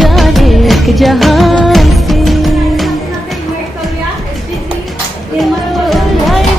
जाने एक जहान से लाई में तो आई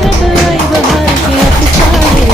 बाहर के अफसाने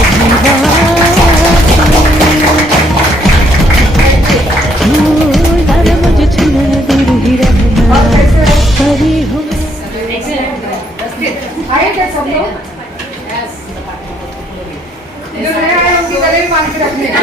दीवार मुझे छूना दूर ही रहना कभी हूँ आए क्या सब लोग? जो नए आए उनकी गले में बांध के रखने का।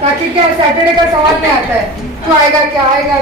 ताकि क्या सैटरडे का सवाल नहीं आता है तो आएगा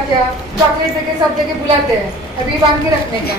क्या चॉकलेट देके सब देके बुलाते हैं अभी बांध के रखने का।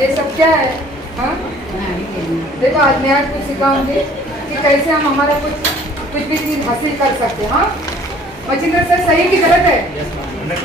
ये सब क्या है? हाँ देखो आज मैं आज कुछ सिखाऊंगी कि कैसे हम हमारा कुछ भी चीज हासिल कर सकते हैं। हाँ मचिंद्र सर सही की गलत है?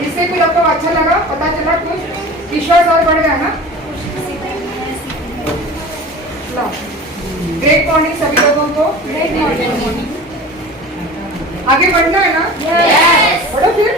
इससे कुछ आपको अच्छा लगा, पता चला, कुछ विश्वास और बढ़ गया ना? ग्रेट मॉर्निंग सभी लोगों को। Great morning. आगे बढ़ना है ना? यस। बढ़ो फिर।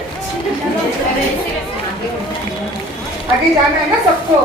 आगे जाना है ना सबको?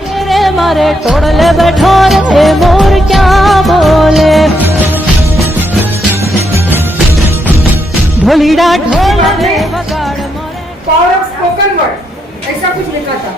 मेरे मारे तोड़ ले बैठो रे मोर क्या बोले ढोलीड़ा ढोल रे बगाड़ मारे। पावर ऑफ स्पोकन वर्ड ऐसा कुछ लिखा था।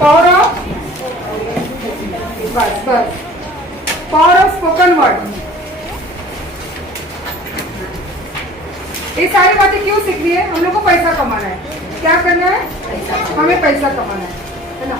पावर ऑफ बस पावर ऑफ स्पोकन वर्ड। ये सारी बातें क्यों सीख रही है? हम लोग को पैसा कमाना है। क्या करना है? हमें पैसा कमाना है ना?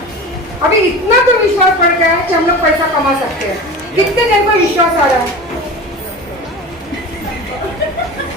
अभी इतना तो विश्वास बढ़ गया है कि हम लोग पैसा कमा सकते हैं। कितने जन को विश्वास आ रहा है?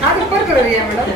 हाथ ऊपर कर रही है मैडम।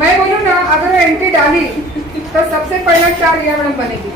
मैं बोलूँ ना अगर एंट्री डाली तो सबसे पहला 4 रिया मैडम बनेगी,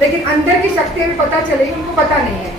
लेकिन अंदर की शक्ति अभी पता चलेगी, उनको पता नहीं है।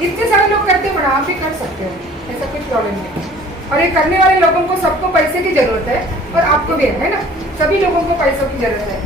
इतने सारे लोग करते हैं, आप भी कर सकते हो, ऐसा कुछ प्रॉब्लम नहीं। और ये करने वाले लोगों को सबको पैसे की जरूरत है और आपको भी है ना? सभी लोगों को पैसों की जरूरत है।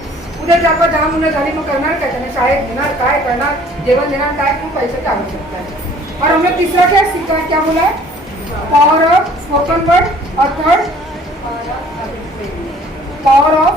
उधर जाकर जहाँ उन्हें गाड़ी में करना कहते हैं शायद देना काय करना जीवन देना काय क्यों पैसे की आवश्यकता है। और हमने तीसरा क्या सीखा है? क्या बोला है? Power of spoken word. और थर्ड पावर ऑफ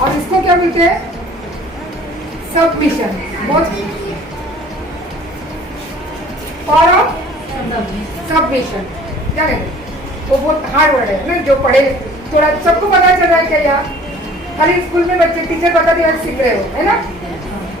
और इसको क्या बोलते हैं? सबमिशन। बहुत पावर ऑफ सबमिशन क्या कहते? वो बहुत हार्ड वर्ड है ना, जो पढ़े थोड़ा सबको पता चल रहा है क्या? यार खाली स्कूल में बच्चे टीचर बता दिया सीख रहे हो, है ना?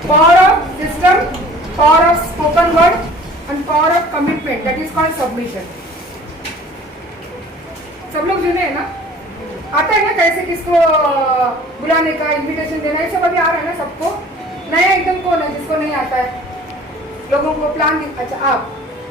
Power of system, power of spoken word and power of commitment, that is called submission. सब लोग सुने हैं ना? आता है ना कैसे किसको बुलाने का, इनविटेशन देना, ये सब अभी आ रहा है ना सबको? नया एकदम कौन है जिसको नहीं आता है? लोगों को प्लान। अच्छा आप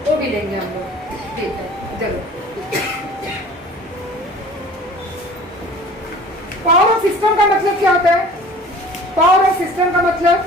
वो भी लेंगे हम लोग, ठीक है जरूर। पावर ऑफ सिस्टम का मतलब क्या होता है? पावर ऑफ सिस्टम का मतलब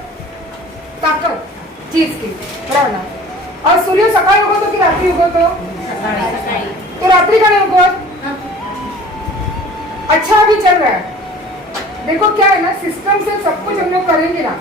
ताकत चीज की रहना। और सूर्य सकाळी उगवतो की रात्री उगवतो? तो रात्रि का नहीं उगवत? अच्छा अभी चल रहा है। देखो क्या है ना, सिस्टम से सब कुछ हम लोग करेंगे ना।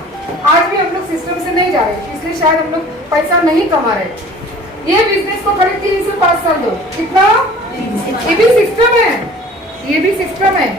आज भी हम लोग सिस्टम से नहीं जा रहे, इसलिए शायद हम लोग पैसा नहीं कमा रहे। ये बिजनेस को करीब 3 से 5 साल दो। कितना? ये भी सिस्टम है, ये भी सिस्टम है।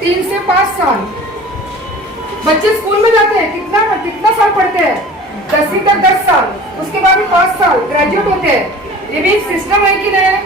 3 से 5 साल। बच्चे स्कूल में जाते हैं, कितना साल पढ़ते हैं? 10वीं तक 10 साल, उसके बाद भी 5 साल ग्रेजुएट होते हैं। ये भी सिस्टम है कि नहीं?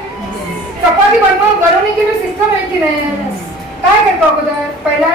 चपाती बनवाने के लिए सिस्टम है की नाही? काय करतो अगोदर? पहिला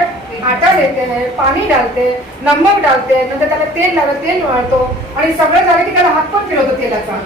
आटा लेते हैं, पाणी डालते, नमक डालते, नंतर त्याला तेल लागतं, तेल वाळतो आणि सगळं झालं की त्याला हात पण फिरवतो तेलाचा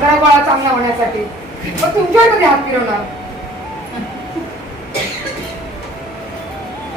जरा गोळा चांगला होण्यासाठी। मग तुमच्या कधी हात फिरवणार?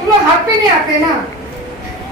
तुम्हें हाथ पे नहीं आते ना।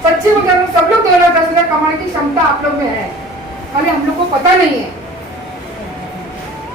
सच्ची बताओ सब लोग 2010 कमाने की क्षमता आप लोग में है और हम लोग को पता नहीं है।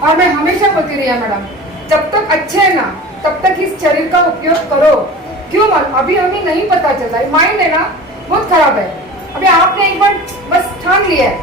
और मैं हमेशा बोलती रही मैडम, जब तक अच्छे है ना तब तक इस शरीर का उपयोग करो। क्यों? अभी हमें नहीं पता चलता है, माइंड है ना बहुत खराब है। अभी आपने एक बार बस ठान लिया है,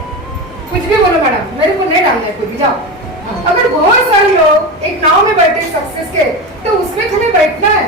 कुछ भी बोलो मैडम मेरे को नहीं डालना है कुछ भी, जाओ। अगर बहुत सारे लोग एक नाव में बैठे सक्सेस के, तो उसमें तुम्हें बैठना है,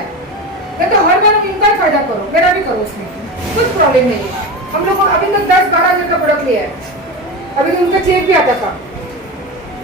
नहीं तो हर बार इनका फायदा करो, मेरा भी करो, उसमें कुछ प्रॉब्लम नहीं है। हम लोग को अभी तक 10-12 हजार का प्रोडक्ट लिया है, अभी तो उनका चेक भी आता था,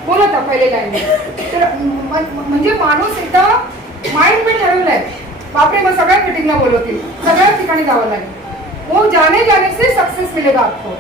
बोला था पहिले लाईन में. तर म्हणजे माणूस एकदा माइंड में ठरवलंय, बापरे मग सगळ्या मीटिंगला बोलवतील, सगळ्या ठिकाणी जावं लागेल, वो जाने जाने से सक्सेस मिलेगा आपको.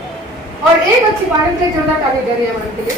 और एक अच्छी बात है, जोरदार ताली दे रही है मैडम के लिए.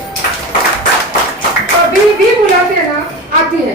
अभी भी बुलाते हैं ना, आती है,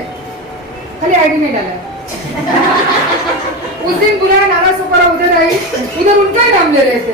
खाली आईडी नहीं डाला है. उस दिन बुलाया नाला सुपारा उधर आई, उधर उनका ही नाम ले रहे थे,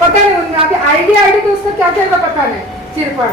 पता नहीं उन्हें अभी आईडी तो उसका क्या क्या का पता नहीं, चिरपट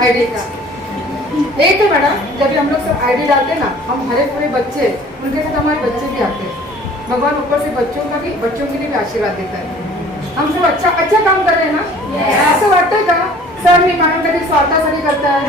आईडी का. एक है मैडम, जब हम लोग सब आईडी डालते हैं ना, हम हरे पूरे बच्चे, उनके साथ हमारे बच्चे भी आते हैं. भगवान ऊपर से बच्चों के लिए भी आशीर्वाद देता है. हम सब अच्छा काम कर रहे हैं ना, असं वाटतंय का सर मी मॅडम कधी स्वार्थासाठी करताय,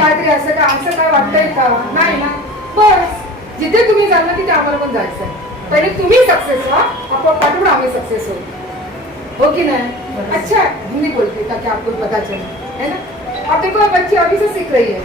काहीतरी असं का, आमचं काय वाटतंय का, नाही ना. बस जिथे तुम्ही जाल ना तिथे आम्हाला पण जायचंय. पहिले तुम्ही सक्सेस व्हा, आपण पाठवून आम्ही सक्सेस हो की नहीं. अच्छा हिंदी बोलते ताकि आपको पता चले, है ना. आप देखो बच्ची अभी से सीख रही है,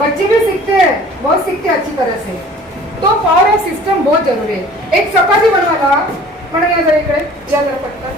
बच्चे भी सीखते हैं, बहुत सीखते हैं अच्छी तरह से. तो पावर ऑफ सिस्टम बहुत जरूरी है. एक चपाती बनवायला म्हणून या जरा इकडे या जरा पटकन.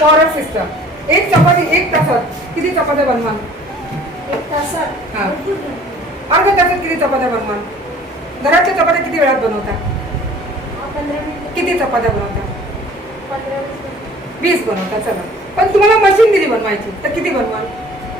पावर ऑफ सिस्टम, एक चपाती 1 तासात किती चपात्या बनवाल? 1 तासात हा, अर्ध्या तासात किती चपात्या बनवाल? घराच्या चपात्या किती वेळात बनवता? 15 मिनिट, किती चपात्या बनवता? 15 20 बनवता. चला, पण तुम्हाला मशीन दिली बनवायची तर किती बनवाल?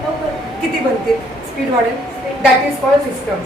लवकर किती बनते? स्पीड वाढेल. That is called system.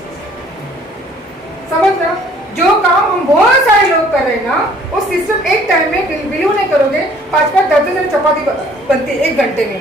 समझ रहे हो? जो काम हम बहुत सारे लोग कर रहे हैं ना, वो सिस्टम एक टाइम में बिलीव नहीं करोगे 5-5, 10-10 चपाती बनती है 1 घंटे में.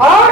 और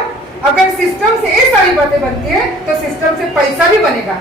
अगर सिस्टम से ये सारी बातें बनती है तो सिस्टम से पैसा भी बनेगा.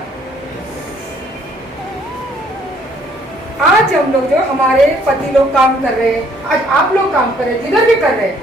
आज हम लोग जो हमारे पति लोग काम कर रहे हैं, आज आप लोग काम कर रहे हैं, जिधर भी कर रहे हैं,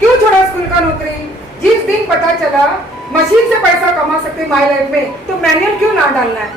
क्यों छोड़ा स्कूल का नौकरी? जिस दिन पता चला मशीन से पैसा कमा सकते माय लाइफ में, तो मैन्युअल क्यों ना डालना है?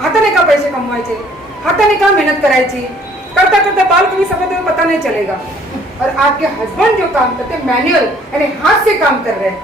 हाथाने का पैसे कमवायचे, हाथाने का मेहनत करायची, करता करता बाल कभी सफेद हुए पता नहीं चलेगा. और आपके हस्बैंड जो काम करते हैं मैन्युअल यानी हाथ से काम कर रहे हैं,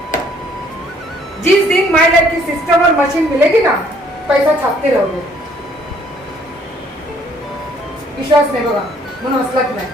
जिस दिन माय लाइफ की सिस्टम और मशीन मिलेगी ना, पैसा छापते रहोगे. विश्वास नाही बघा, म्हणून असलाच नाही.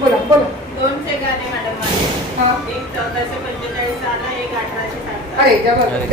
बोला बोला. 2 चे गाणे मॅडम माझे. हा, एक 1445 आला, एक 1807. अरे जबरदस्त.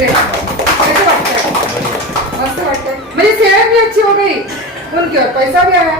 कैसे वाटतंय? मस्त वाटतंय. मेरी सेहत भी अच्छी हो गई, उनके और पैसा भी आया.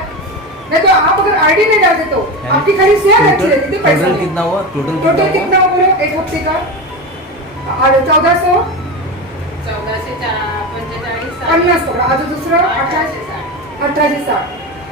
नहीं तो आप अगर आईडी नहीं डालते तो आपकी खाली सेहत अच्छी रहती थी, पैसा टोटल नहीं. कितना हुआ? टोटल कितना हो बोलो एक हफ्ते का? 1400 1445 50 पकड़ा. आज दूसरा 1860.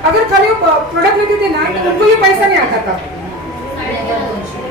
अगर खाली प्रोडक्ट लेते थे ना तो उनको ये पैसा नहीं आता था.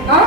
हाँ,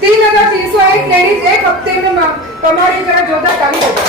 3300 एक लेडीज एक हफ्ते में कमा रही. जरा जोरदार ताली देगा.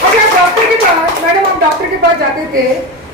अच्छा, डॉक्टर के पास मैडम, आप डॉक्टर के पास जाते थे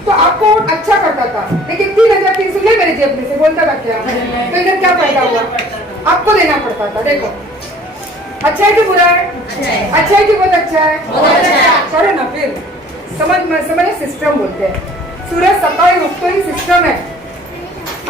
तो आपको अच्छा करता था, लेकिन 3300 ले मेरे जेब में से, बोलता था क्या? तो इधर क्या फायदा हुआ? आपको देना पड़ता था. देखो अच्छा है कि बुरा है? अच्छा है कि बहुत अच्छा है? चलो ना फिर समझ सिस्टम बोलते हैं. सूरज सकाळी उठतो ही सिस्टम है.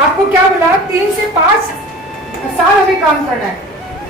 आपको क्या बोला? 3 से 5 साल हमें काम करना है.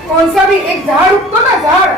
कौन सा भी एक झाड़ उगतो ना, झाड़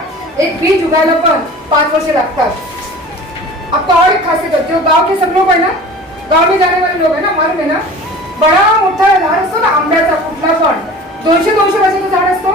एक बीज उगायला पण 5 वर्ष लगतात. आपको और एक खासियत है, जो गांव के सब लोग है ना, गांव में जाने वाले लोग है ना, मालूम है ना, बड़ा मोठा झाड असतो ना आंब्याचा, कुठला पण 200-200 वर्षाचं झाड असतो,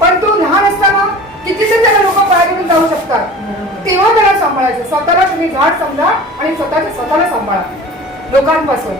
पण तो लहान असताना कितीतरी जण लोक पाय घेऊन जाऊ शकतात. तेव्हा त्याला सांभाळायचं. स्वतःला तुम्ही झाड समजा आणि स्वतःला सांभाळा लोकांपासून.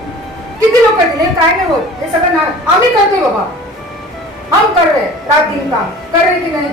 किती लोक दिले, काय नाही होत, हे सगळं ना आम्ही करतोय बाबा. हम कर रहे रात दिन काम कर रहे कि नहीं?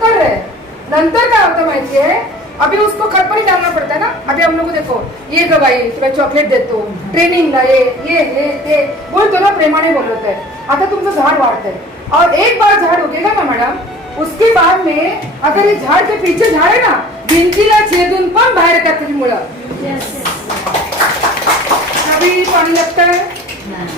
कर रहे. नंतर काय होतं माहितीये, अभी उसको खत पण डालना पड़ता है ना. अभी हम लोग देखो, ये ग बाई तुला चॉकलेट देतो, ट्रेनिंगला ये बोलतो ना, प्रेमाने बोलत आहे. आता तुमचं झाड वाढतंय और एक बार झाड उगेगा ना मैडम, उसके बाद में अगर ये झाड़ के पीछे झाड़ है ना, भिंतीला छेदून पण बाहेर येतात त्याची मुळं. कभी पाणी लगता है,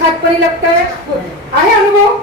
खात पाणी लगता आहे अनुभव.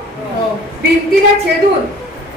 भिंतीला छेदून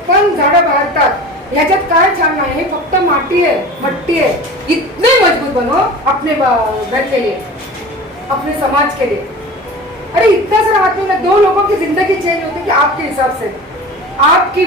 पण झाडं बाहेरतात. ह्याच्यात काय छान नाही, हे फक्त माटी है, मट्टी है. इतने मजबूत बनो अपने घर के लिए, अपने समाज के लिए. अरे इतना सारा हाथ में 2 लोगों की जिंदगी चेंज होती है कि आपके हिसाब से, आपकी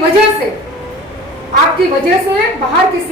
वजह से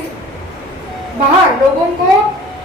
बाहर लोगों को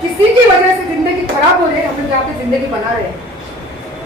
किसी की वजह से जिंदगी खराब हो रही है, हम लोग यहाँ पे जिंदगी बना रहे हैं,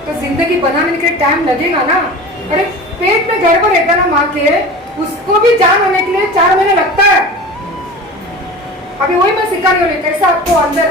तो जिंदगी बनाने के लिए टाइम लगेगा ना। अरे पेट में गड़बड़ रहता ना माँ के, उसको भी जान होने के लिए 4 महीने लगता है। अभी वही मैं सिखा रही हूँ कैसे आपको अंदर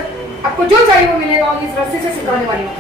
आपको जो चाहिए वो मिलेगा, और इस रस्सी से सिखाने वाली हूँ।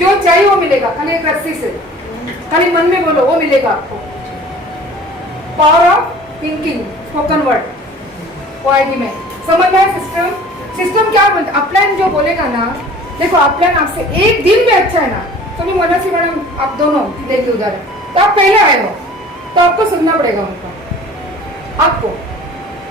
जो चाहिए वो मिलेगा, खाली एक रस्सी से, खाली मन में बोलो, वो मिलेगा आपको। Power of thinking, spoken word ओआईटी में समझ में। सिस्टम सिस्टम क्या बोलते, अपलाइन जो बोलेगा ना, देखो अपलाइन आपसे एक दिन भी अच्छा है ना, तो भी मनसी मैडम आप दोनों देखिए उधर है, तो आप पहले आए हो तो आपको सुनना पड़ेगा उनका। आपको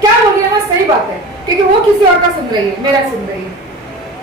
क्या बोल रही है ना, सही बात है, क्योंकि वो किसी और का सुन रही है, मेरा सुन रही है,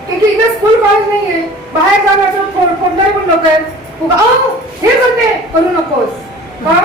क्योंकि इधर स्कूल कॉलेज नहीं है, बाहेर जाना फोडणारे पण लोक आहेत, उगा हे करते करू नकोस का,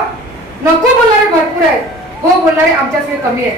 नको बोलणारे भरपूर आहेत, हो बोलणारे आमच्याकडे कमी आहे।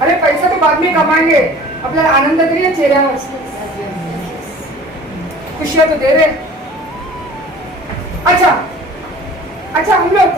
अरे पैसा तो बाद में कमाएंगे, अपना आनंद तरी है चेहऱ्यावर, खुशियां तो दे रहे। अच्छा अच्छा, हम लोग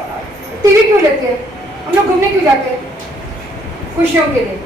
टीवी क्यों लेते हैं, हम लोग घूमने क्यों जाते हैं, खुशियों के लिए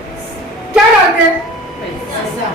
क्या डालते हैं।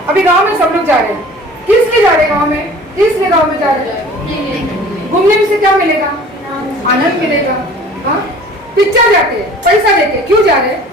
अभी गांव में सब लोग जा रहे हैं, किस लिए जा रहे हैं गांव में, किस लिए गांव में जा रहे हैं, घूमने से क्या मिलेगा, आनंद मिलेगा। हाँ, पिक्चर जाते हैं पैसा देके, क्यों जा रहे हैं,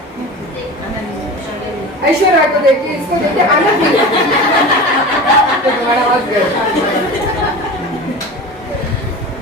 ऐश्वर्या राय को देखिए, इसको देखिए, आनंद मिलेगा।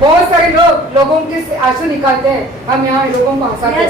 बहुत सारे लोगों के आंसू निकालते हैं, हम यहाँ लोगों को हंसाते हैं।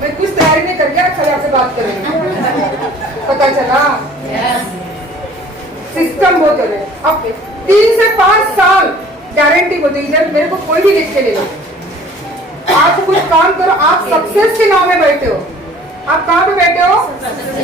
मैं कुछ तैयारी नहीं करके खाली आपसे बात कर रही हूँ, पता चला। सिस्टम बहुत है, अब 3 से 5 साल गारंटी बोलते हैं, मेरे को कोई भी देख के ले लो, आप कुछ काम करो, आप सक्सेस के नाम में बैठे हो, आप कहाँ पे बैठे हो,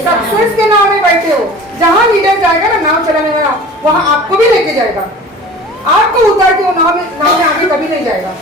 सक्सेस के नाम में बैठे हो। जहाँ लीडर जाएगा ना नाव चलाने वाला, वहाँ आपको भी लेके जाएगा, आपको उतार के वो नाव में आगे कभी नहीं जाएगा,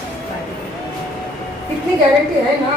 इतनी गारंटी है ना।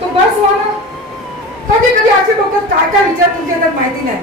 तो बस वहाँ ना कधी कधी असे डोक्यात काय काय विचार तुमच्या येतात माहिती नाही,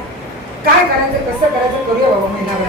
काय करायचं कसं करायचं करूया बाबा, महिनाभर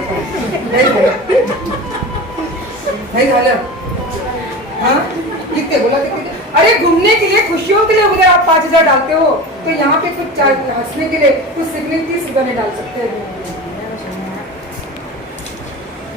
नहीं झालं। हाँ कितने बोला कितने, अरे घूमने के लिए खुशियों के लिए उधर आप 5,000 डालते हो, तो यहाँ पे कुछ हंसने के लिए कुछ सीखने 30 रुपये नहीं डाल सकते हैं।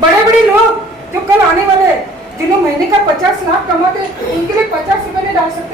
बड़े बड़े लोग जो कल आने वाले हैं, जिन्होंने महीने का 50 लाख कमाते, उनके लिए 50 रुपये नहीं डाल सकते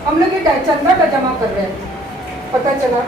हम लोग ये चंदा का जमा कर रहे हैं, पता चला।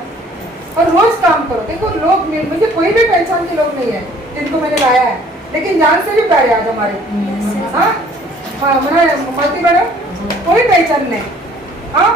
और रोज काम करो, देखो लोग मुझे कोई भी पहचान के लोग नहीं है जिनको मैंने लाया है, लेकिन जान से भी प्यारे आज हमारे। हाँ मलती मैडम कोई पहचान नहीं, हाँ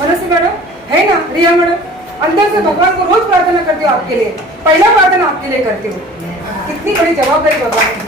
मनसी मैडम है ना, रिया मैडम, अंदर से भगवान को रोज प्रार्थना करती हूँ आपके लिए, पहला प्रार्थना आपके लिए करती हूँ, कितनी बड़ी जवाबदारी भगवान की।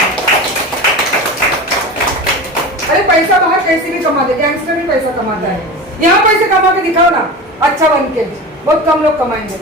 अरे पैसा बाहर कैसे भी कमाते, गैंगस्टर भी पैसा कमाता है, यहाँ पैसे कमा के दिखाओ ना अच्छा बन के, बहुत कम लोग कमाएंगे।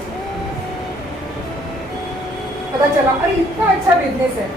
पता चला, अरे इतना अच्छा बिजनेस है,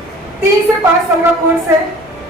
3 से 5 साल का कोर्स है,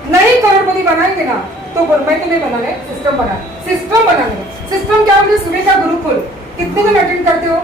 नहीं करोड़पति बनाएंगे ना तो मैं तो नहीं बनाने, सिस्टम बना, सिस्टम बनाने। सिस्टम क्या बोले, सुबह का गुरुकुल कितने दिन अटेंड करते हो,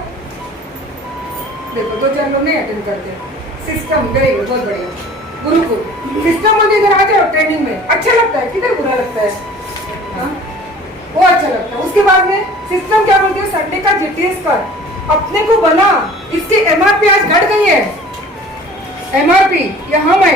देखो 2-4 लोग नहीं अटेंड करते, सिस्टम वेरी गुड, बहुत बढ़िया, गुरुकुल सिस्टम में इधर आ जाओ ट्रेनिंग में, अच्छा लगता है, किधर बुरा लगता है, हाँ वो अच्छा लगता है। उसके बाद में सिस्टम क्या बोलते हैं, संडे का जीटीएस कर, अपने को बना, इसकी एमआरपी आज घट गई है, एमआरपी ये हम है,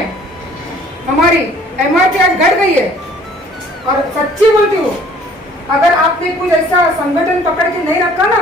हमारी एमआरपी आज घट गई है। और सच्ची बोलती हूँ, अगर आपने कुछ ऐसा संगठन पकड़ के नहीं रखा ना,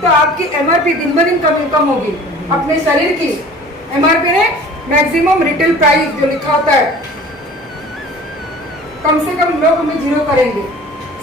तो आपकी एमआरपी दिन ब दिन कम होगी, अपने शरीर की एमआरपी ने मैक्सिमम रिटेल प्राइस जो लिखा होता है, कम से कम लोग हमें जीरो करेंगे।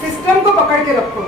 सिस्टम को पकड़ के रखो,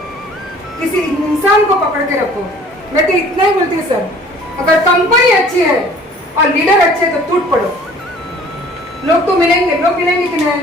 किसी इंसान को पकड़ के रखो। मैं तो इतना ही बोलती हूँ सर, अगर कंपनी अच्छी है और लीडर अच्छे तो टूट पड़ो, लोग तो मिलेंगे, लोग मिलेंगे कि नहीं।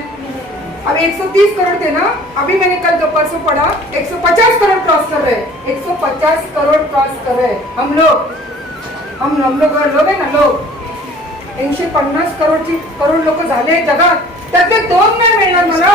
अब 130 करोड़ थे ना, अभी मैंने कल तो परसों पढ़ा 150 करोड़ क्रॉस कर रहे, 150 करोड़ क्रॉस कर रहे हम लोग, हम लोग है ना, लोग 150 करोड़ लोक झाले जगात, त्यातले 2 नाही मिळणार मला।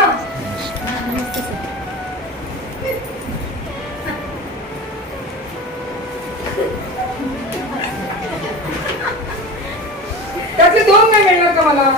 त्यातले 2 नाही मिळणार का मला,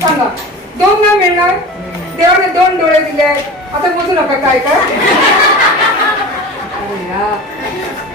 सांगा 2 नाही मिळणार. देवाने 2 डोळे दिले आहेत. आता मोजू नका काय काय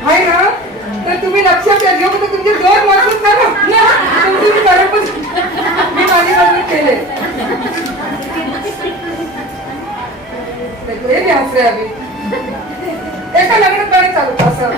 आहे ना. तर तुम्ही लक्षात घ्या, जेव्हा तुमचे 2 मजबूत करा तुम्ही बरोबर मी माझी मजबूत केले. हसरे अभि एका लग्नात चालू असं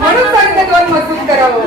म्हणून सांगितलं 2 मजबूत करावं.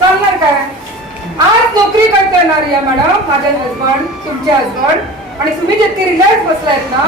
चालणार काय. आज नोकरी करतोय ना रिया मॅडम, माझे हसबंड, तुमचे हसबंड, आणि तुम्ही जितके रिलॅक्स बसलायत ना,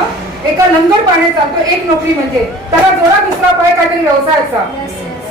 एका लंगर पाणी चालतो. एक नोकरी म्हणजे त्याला जोडा दुसरा पाय काहीतरी व्यवसायाचा.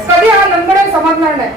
कधी हा लंगर समजणार नाही.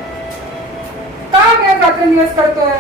का मी रात्रंदिवस करतोय.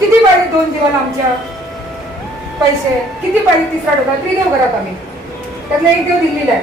किती पाहिजे 2 जीवन आमच्या पैसे, किती पाहिजे 3रा डोका. त्रिदेव घरात आम्ही, त्यातला 1 देव दिल्लीला आहे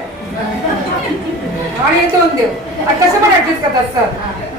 आणि 2 देव कसे पण ऍडजस्ट करतात. सर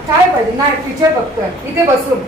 काय पाहिजे नाही, पिक्चर बघतोय इथे बसून.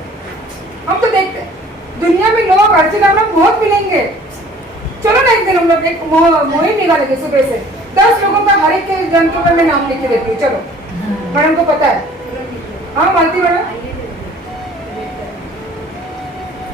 हम तो देखते दुनिया में लोग अर्चना हम लोग बहुत मिलेंगे. चलो ना एक दिन हम लोग एक मुहिम निकालेंगे सुबह से. 10 लोगों का हर एक के जन के ऊपर मैं नाम लिख के देती हूँ. चलो मैडम को पता है. हाँ मालती मैडम.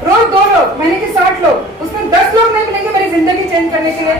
रोज 2 लोग, महीने के 60 लोग, उसमें 10 लोग नहीं मिलेंगे मेरी जिंदगी चेंज करने के लिए.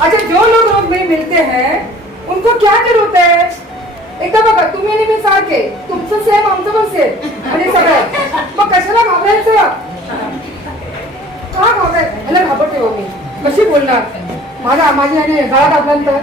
अच्छा जो लोग रोज में मिलते हैं उनको क्या जरूरत है. एकदा बघा तुम्ही आणि मी सारखे, तुमचं सेम आमचं पण सेम आणि सगळं. मग कशाला घाबरायचं. का घाबरायचं. ह्याला घाबरते हो मी. कशी बोलणार. माझी आणि गळा दाबल्यानंतर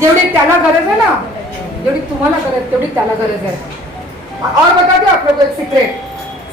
जेवढी त्याला गरज आहे ना, जेवढी तुम्हाला गरज तेवढी त्याला गरज आहे. और बताते आप लोग एक सीक्रेट,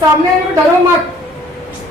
सामने डरो मत.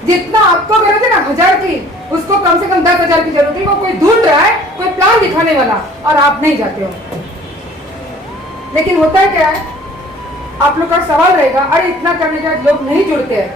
जितना आपको गरज है ना 1000 की, उसको कम से कम 10,000 की जरूरत है. वो कोई ढूंढ रहा है, कोई प्लान दिखाने वाला, और आप नहीं जाते हो. लेकिन होता है क्या है, आप लोग का सवाल रहेगा अरे इतना करने के बाद लोग नहीं जुड़ते हैं.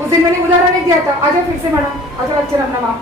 उस दिन मैंने उदाहरण एक दिया था. आ जाओ फिर से मैडम, आ जाओ लेक्चर अपना माँ.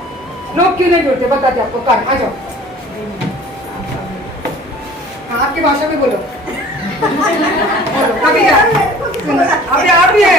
लोग क्यों नहीं जुड़ते बताते आपको कारण. आ जाओ. हाँ आपकी भाषा में बोलो. अभी आप भी है.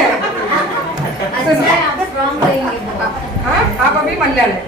हाँ आप अभी मलयालम है.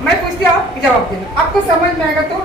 मैं पूछती हूँ आप जवाब देना. आपको समझ में आएगा तो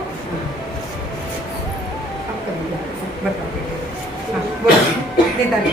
बताओ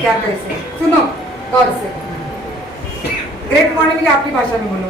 क्या कैसे. सुनो गौर से. ग्रेट मॉर्निंग भी आपकी भाषा में बोलो.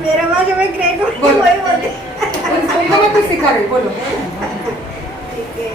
मेरा भाषा में ग्रेट बोलो. वही बोलते. उनको मैं कुछ सिखा रही. बोलो. ठीक है.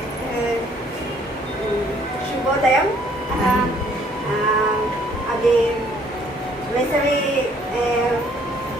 शुभोदयम. अभी वैसे भी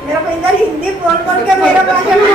मेरा को इधर हिंदी बोल के मेरा भाषा में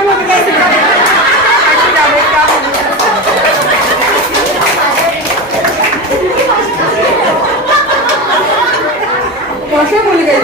भाषा भूल गई.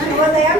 శుభోదయం.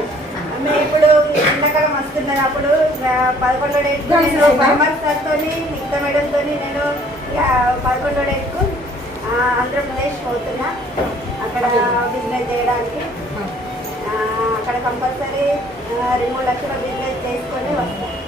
మేము ఇప్పుడు ఎండాకాలం వస్తున్నది. అప్పుడు 11వ డేట్ సార్తో మిగతా మేడంతో నేను 11వ డేట్కు ఆంధ్రప్రదేశ్ పోతున్నా. అక్కడ బిజినెస్ చేయడానికి. అక్కడ కంపల్సరీ 2-3 లక్షల బిజినెస్ చేసుకొని వస్తాను.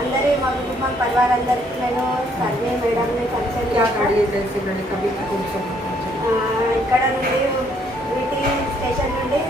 అందరి మా కుటుంబం పరివారం అందరికీ నేను సర్వే మేడంని పరిచయం ఇక్కడ నుండి వీటి స్టేషన్ నుండి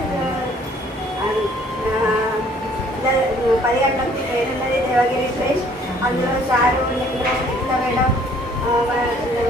10 గంటలకు ట్రైన్ ఉన్నది దేవగిరి ఎక్స్ప్రెస్. అందులో సారు నేను నిఖిత మేడం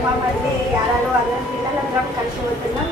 మా మళ్ళీ యారాలు అందరం పిల్లలందరం కలిసి పోతున్నాం.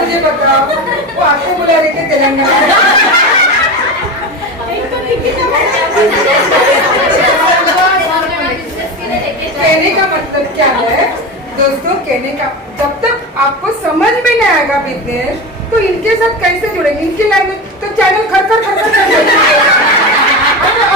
मुझे बताओ वो आपको बुला रहे थे तेलंगाना. कहने का मतलब क्या है दोस्तों, कहने का जब तक आपको समझ में नहीं आएगा बिजनेस तो इनके साथ कैसे जुड़ेंगे. इनकी लाइन में तो चॅनल खरखर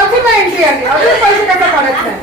अजून एंट्री आली, अजून पैसे कसा काढत नाही.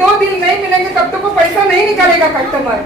2 दिन नहीं मिलेंगे तब तक वो पैसा नहीं निकालेगा कस्टमर.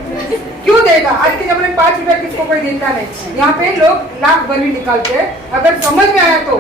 क्यों देगा. आज के जमाने में 5 रुपया किसको कोई देता नहीं. यहाँ पे लोग लाख भर भी निकालते हैं. अगर समझ में आया तो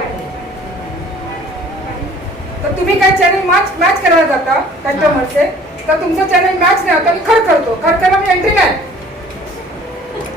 तुम्ही काय चॅनल मॅच करायला जाता कस्टमर से, तर तुमचा चॅनल मॅच नहीं होता. खर करतो. खर करना में एंट्री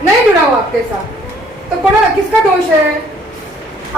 नहीं जुड़ा हुआ आपके साथ. तो कोना किसका दोष है.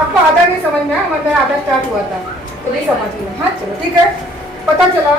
आपको आधा नहीं समझ में आया. हमारा आधा स्टार्ट हुआ था तो नहीं समझ में. हाँ चलो ठीक है. पता चला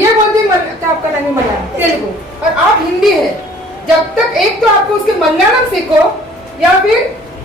ये बोलती क्या आपका लैंग्वेज मलयालम तेलुगु और आप हिंदी है, जब तक एक तो आपको उसके मलयालम सीखो या फिर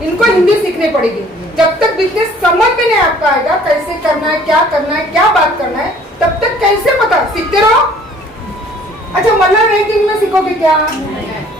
इनको हिंदी सीखनी पड़ेगी। जब तक बिजनेस समझ में नहीं आपका आएगा कैसे करना है, क्या बात करना है, तब तक कैसे पता, सीखते रहो। अच्छा मलयालम एक दिन में सीखोगे क्या,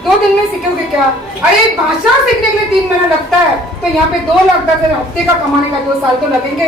2 दिन में सीखोगे क्या? अरे एक भाषा सीखने के लिए 3 महीना लगता है, तो यहाँ पे 2 लाख 10 हफ्ते का कमाने का 2 साल तो लगेंगे।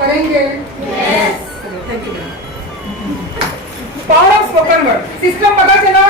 करेंगे। Thank you. Power of spoken word system पता चला?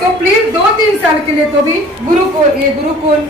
तो प्लीज 2-3 साल के लिए तो भी गुरुकुल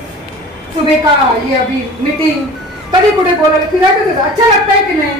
सुबह का ये अभी मीटिंग कभी कुछ बोला फिराते थे, अच्छा लगता है कि नहीं?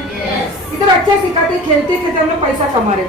इधर अच्छा सिखाते खेलते खेलते हम लोग पैसा कमा रहे,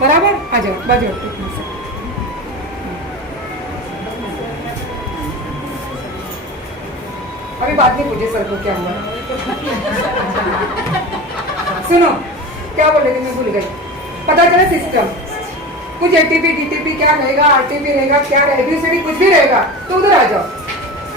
बराबर? आ जाओ बाजू। अभी बाद में पूछे सर को क्या हुआ। सुनो क्या बोल रही थी, मैं भूल गई। पता चला सिस्टम कुछ एटीपी डीटीपी क्या रहेगा, आरटीपी रहेगा, क्या एबीसीडी कुछ भी रहेगा, तो उधर आ जाओ।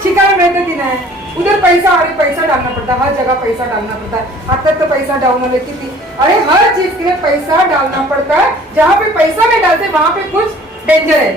शिकार में तो है उधर पैसा, अरे पैसा डालना पड़ता है, हर जगह पैसा डालना पड़ता है। अब तक तो पैसा डाउन लेती थी, अरे हर चीज के लिए पैसा डालना पड़ता है। जहाँ पे पैसा नहीं डालते वहाँ पे कुछ डेंजर है।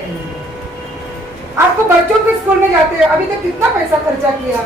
आपको बच्चों के स्कूल में जाते हैं, अभी तक कितना पैसा खर्चा किया,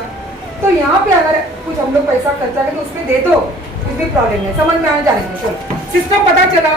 तो यहाँ पे अगर कुछ हम लोग पैसा खर्चा करें तो उसमें दे दो, कुछ भी प्रॉब्लम नहीं, समझ में आने जाएंगे। चलो सिस्टम पता चला।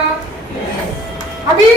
अभी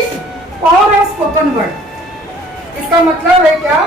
पावर ऑफ स्पोकन वर्ड, इसका मतलब है क्या,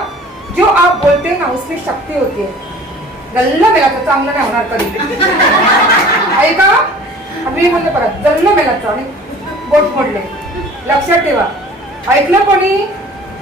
जो आप बोलते हैं ना उसमें शक्ति होती है। गल्ला मेलाचा चांगलं नाही होणार कधी, ऐका आम्ही म्हणलं परत, गल्ला मेलाचा आणि बोट मोडले, लक्षात ठेवा। ऐकलं कोणी?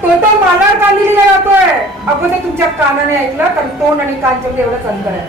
तो मालार कांदिली जातोय, अगोदर तुमच्या कानाने ऐकलं, कारण तोंड आणि कानच्या एवढंच अंतर आहे।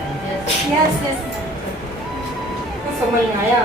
समझ में आया?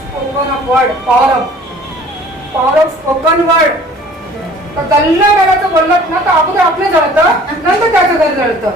Spoken of word, power of spoken word. तर गल्ला मेलाचं बोललात ना, तर अगोदर आपलं जळतं, नंतर त्याचं घर जळतं।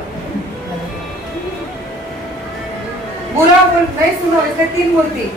बुरा बोल नहीं सुनो, इसमें 3 मूर्ति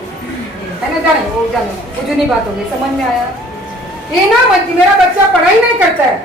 है ना, जाने वो जुनी बात हो गई, समझ में आया? ये ना मत कि मेरा बच्चा पढ़ाई नहीं करता है,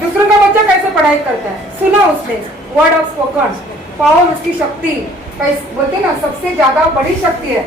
दूसरों का बच्चा कैसे पढ़ाई करता है, सुना उसने वर्ड ऑफ स्पोकन पावर, उसकी शक्ति बोलते ना सबसे ज्यादा बड़ी शक्ति है।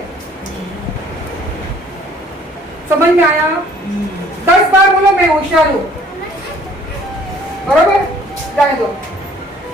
समझ में आया? 10 बार बोलो मैं होशियार हूँ, बराबर? जाने दो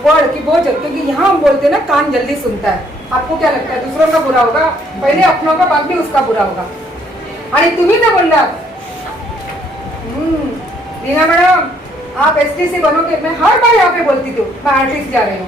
वर्ड की बहुत जल्दी, क्योंकि यहाँ हम बोलते हैं ना कान जल्दी सुनता है। आपको क्या लगता है दूसरों का बुरा होगा, पहले अपनों का, बाद में उसका बुरा होगा। आणि तुम्ही तो बोलला रीना मैडम आप एसटीसी बनोगे, मैं हर बार यहाँ पे बोलती थी मैं आर्टिस्ट जा रही हूँ,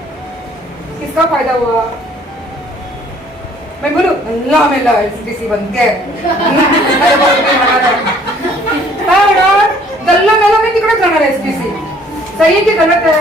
किसका फायदा हुआ? मैं बोलू अल्लाह में एसटीसी बन के गल्ला मेला में तिकड़च राहणार एसटीसी, सही है कि गलत है?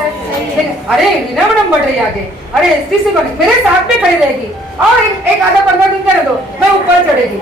अरे रीना मैडम बढ़ रही है आगे, अरे एसटीसी बने, मेरे साथ में खड़ी रहेगी और एक आधा 15 दिन करे दो, मैं ऊपर चढ़ेगी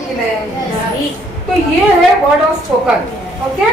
कि नहीं? तो ये है वर्ड ऑफ स्पोकन। ओके,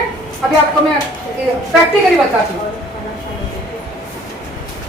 अभी आपको मैं प्रैक्टिकली बताती हूँ।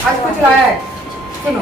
आज कुछ लाया है, सुनो,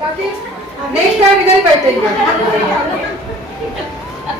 ताकि नेक्स्ट टाइम इधर ही बैठेंगे।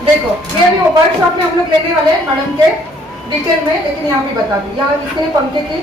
देखो ये अभी वर्कशॉप में हम लोग लेने वाले हैं मैडम के डिटेल में, लेकिन यहाँ भी बता दूँ, यहाँ इसके पंखे की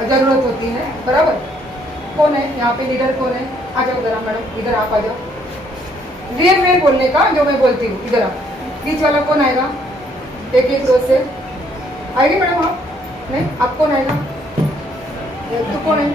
जरूरत होती है, बराबर? कौन है यहाँ पे लीडर, कौन है? आ जाओ जरा मैडम, इधर आप आ जाओ। रियल में बोलने का जो मैं बोलती हूँ, इधर आप। बीच वाला कौन आएगा? एक रोज से आएगी मैडम आप? नहीं, आप कौन आएगा? तो कौन है?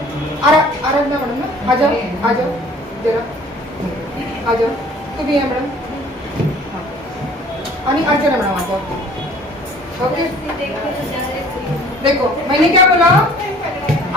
आराधना मैडम ना, आ जाओ जरा, आ जाओ। तू भी है मैडम, आणि अर्चना मैडम आ जाओ। ओके, देखो मैंने क्या बोला,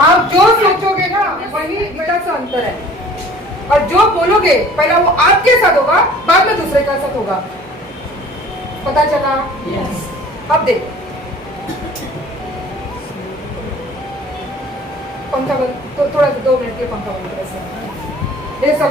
आप जो सोचोगे ना वही बड़ा सा अंतर है, और जो बोलोगे पहला वो आपके साथ होगा, बाद में दूसरे का साथ होगा। पता चला? अब देखो पंखा बंद, तो थोड़ा सा 2 मिनट के पंखा बंद करो ऐसे, ये सब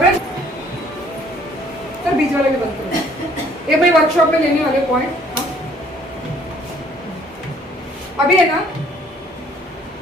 सर बीच वाले में बंद करो। ये मैं वर्कशॉप में लेने वाले पॉइंट। अभी है ना,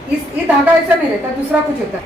ये धागा ऐसा नहीं रहता, दूसरा कुछ होता है।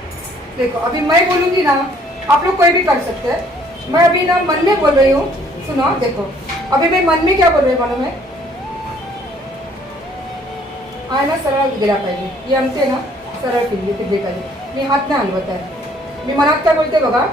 देखो अभी मैं बोलूंगी ना, आप लोग कोई भी कर सकते हैं। मैं अभी ना मन में बोल रही हूँ, सुनो देखो, अभी मैं मन में क्या बोल रही हूँ मालूम है? आए ना सरळ गिरा पाहिजे, ये आमचे ना सरळ टिकली पाहिजे. मी हात नाही हलवत आहे. मी मनात काय बोलते बघा,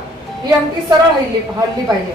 ही अंगठी सरळ हलली पाहिजे.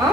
हां,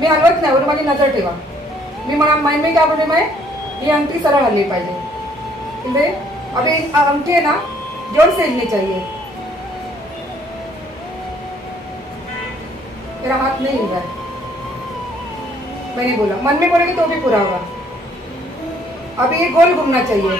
मी हलवत नाही, वर माझी नजर ठेवा. मी माइंड में क्या बोल रही मैं, ये अंगठी सरल हलनी पाहिजे. अभी अंगठी है ना जोर से हिलनी चाहिए. मेरा हाथ नहीं हिल रहा है, मैंने बोला, मन में बोलेगी तो भी पूरा होगा. अभी ये गोल घूमना चाहिए.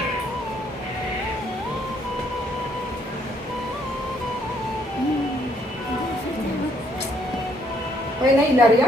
मैं नहीं हिला रही,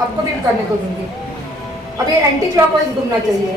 आपको भी करने को दूंगी. अभी एंटी क्लॉकवाइज घूमना चाहिए.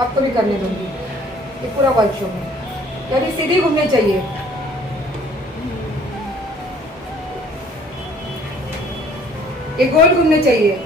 आपको भी करने दूंगी. ये पूरा वर्कशॉप है. अभी सीधी घूमनी चाहिए. ये गोल घूमने चाहिए.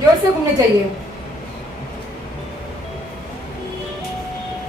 जोर से घूमने चाहिए.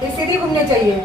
ये सीधी घूमने चाहिए.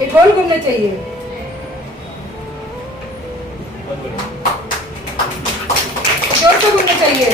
ये गोल घूमने चाहिए. जोर से घूमने चाहिए.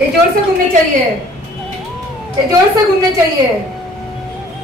ये जोर से घूमने चाहिए. ये जोर से घूमने चाहिए.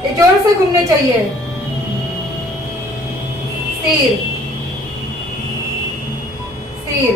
ये जोर से घूमने चाहिए. स्थिर स्थिर.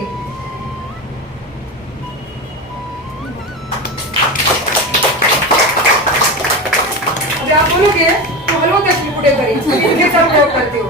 अभी आप बोलोगे तो हलवा तक पुढे करें. प्रयोग करते हो.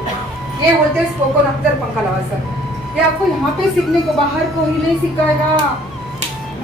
ये बोलते हैं स्पोकन अक्षर पंखा लावायचा. ये आपको यहाँ पे सीखने को, बाहर कोई नहीं सिखाएगा.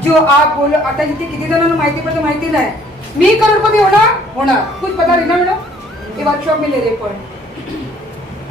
जो आप बोलो, आता इथे किती जणांना माहिती पडते माहिती नाही. मी करोडपती होणार कुछ पता नहीं ना मैडम. ये वर्कशॉप में ले रहे पण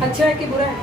अच्छा है कि बुरा है.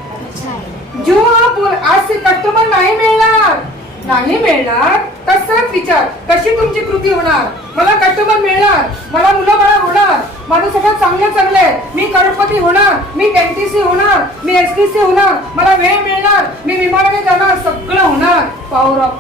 जो आप बोल, आज से कस्टमर नाही मिळणार तसाच विचार, कशी तुमची कृती होणार. मला कस्टमर मिळणार, मला मुलं बाळ होणार, माझं सगळं चांगलं आहे, मी करोडपती होणार, मी एनटीसी होणार, मी एसटीसी होणार, मला वेळ मिळणार, मी विमानाने जाणार, सगळं होणार. Power of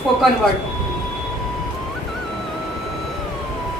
spoken word.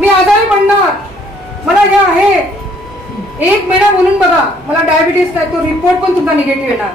मी आजारी पडणार, मला हे आहे, 1 महिना म्हणून बघा, मला डायबिटीज आहे, तो रिपोर्ट पण तुमचा निगेटिव्ह येणार.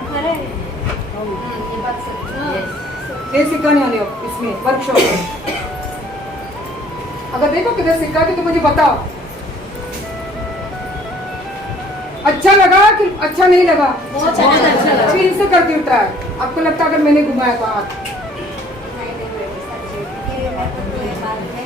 ये सिखाने वाले हो इसमें वर्कशॉप में. अगर देखो किधर सिखाते तो मुझे बताओ. अच्छा लगा कि अच्छा नहीं लगा? फिर से करती हूँ ट्राई. आपको लगता है अगर मैंने घुमाया तो हाथ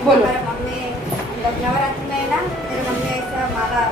बोलो. मम्मी नवरात्र में ना मेरी मम्मी ऐसा माला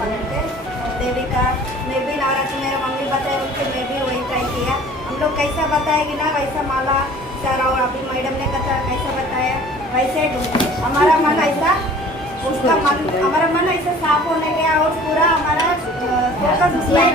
पहनते देवी का. मैं भी नवरात्र मेरा मम्मी बताए उनसे मैं भी वही ट्राई किया. हम लोग कैसा बताएगी ना वैसा माला सर और अभी मैडम ने कहा कैसा बताया वैसे हमारा मन ऐसा, उसका मन, हमारा मन ऐसा साफ होने गया और पूरा हमारा फोकस उसमें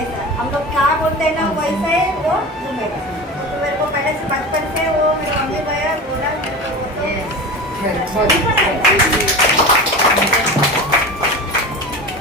ऐसा. हम लोग क्या बोलते हैं ना वैसा ही वो घूमेगा. तो मेरे को पहले से बचपन से वो मेरी मम्मी भैया बोला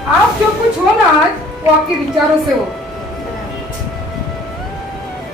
आप जो कुछ हो ना आज, वो आपके विचारों से हो.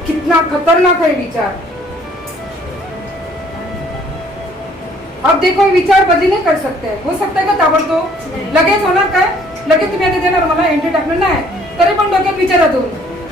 कितना खतरनाक है विचार. अब देखो विचार बदली नहीं कर सकते. हो सकता है का ताबडतोब लगेच होणार काय, लगेच तुम्ही आता देणार मला एंट्री टाकणार नाही, तरी पण डोक्यात विचार येतो.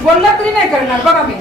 बोलला तरी नहीं करना. बघा मी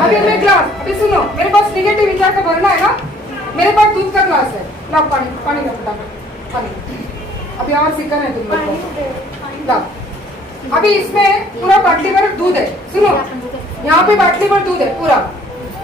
अभी मैं ग्लास, अभी सुनो, मेरे पास निगेटिव विचार का भरना है ना, मेरे पास दूध का ग्लास है. ला पानी ला फटाफट पानी. अभी और सीखना है तुम लोग को. ला अभी इसमें पूरा बाटली भर दूध है. सुनो, यहाँ पे बाटली भर दूध है पूरा.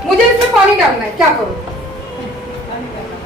मुझे इसमें पानी डालना है. क्या करूँ?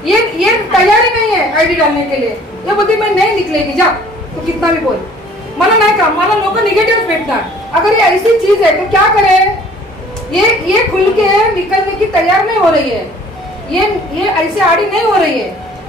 ये तैयारी नहीं है आईडी डालने के लिए. ये बोलती मैं नहीं निकलेगी. जा तो कितना भी बोल, मला नहीं काम, मला लोग निगेटिव भेटणार. अगर ये ऐसी चीज है तो क्या करे. ये खुल के निकलने की तैयार नहीं हो रही है. ये ऐसी आडी नहीं हो रही है.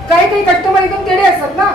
काही कस्टमर एकदम तेडे असतात ना,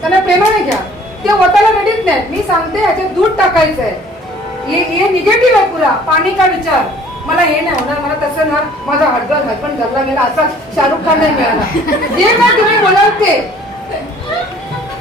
त्यांना प्रेमाने घ्या. ते वताला रेडीच नाही. मी सांगते ह्याच्यात दूध टाकायचं आहे. ये निगेटिव्ह आहे पुरा. पाणी का विचार, मला हे नाही होणार, मला तसं ना, माझा हजबंड घरला गेला असा शाहरुख खान नाही मिळाला. जे काय तुम्ही बोलाल ते,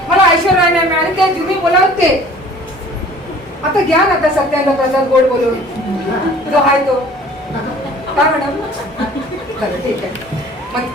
मला ऐश्वर्या नाही मिळाली, ते तुम्ही बोलाल ते. आता घ्या ना आता सत्याला प्रसाद गोड बोलून जो आहे तो. काय मॅडम, ठीक आहे.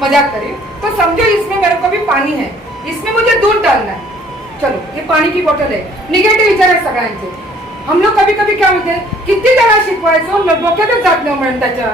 मजाक करी, तो समझो इसमें मेरे को भी पानी है, इसमें मुझे दूध डालना है. चलो ये पाणी की बॉटल आहे. निगेटिव्ह विचार आहे सगळ्यांचे. हम लोग कभी कभी क्या म्हणते, किती त्याला शिकवायचं डोक्यातच जात नाही म्हणून त्याच्या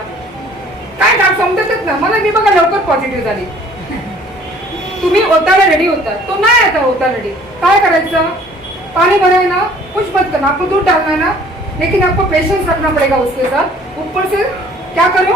काय काम समजतच ना मला. मी बघा लवकर पॉझिटिव्ह झाली. तुम्ही ओताला रेडी होता, तो नाही आता ओता रेडी. काय करायचं, पानी भरा है ना, कुछ मत करना, आपको दूध डालना है ना, लेकिन आपको पेशेंस रखना पड़ेगा उसके साथ. ऊपर से क्या करो,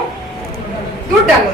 दूध डालो,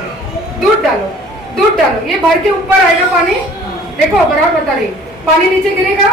दूध डालो, दूध डालो. ये भर के ऊपर आएगा पानी. देखो बराबर बता रही, पानी नीचे गिरेगा,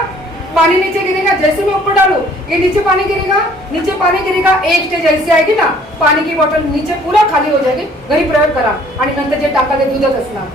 पानी नीचे गिरेगा. जैसे मैं ऊपर डालू ये नीचे पानी गिरेगा, नीचे पानी गिरेगा. एक स्टेज ऐसी आएगी ना, पानी की बॉटल नीचे पूरा खाली हो जाएगी. घरी प्रयोग करा आणि नंतर जे टाका ते दूधच असणार.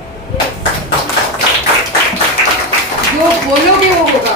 जो बोलोगे वो होगा.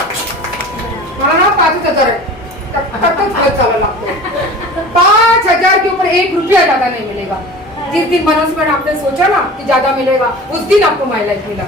मला ना 5,000 है, तब बहुत चला लगता 5,000 के ऊपर 1 रुपया ज्यादा नहीं मिलेगा. जिस दिन मनोज में आपने सोचा ना कि ज्यादा मिलेगा, उस दिन आपको माई लाइफ मिला.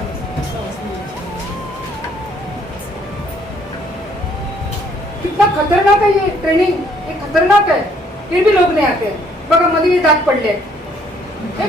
कितना खतरनाक है ये ट्रेनिंग, ये खतरनाक है. फिर भी लोग नाही आते. बघा मध्ये दात पडले,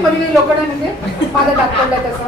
मध्ये लोक नाही म्हणजे माझा दात पडला तसा.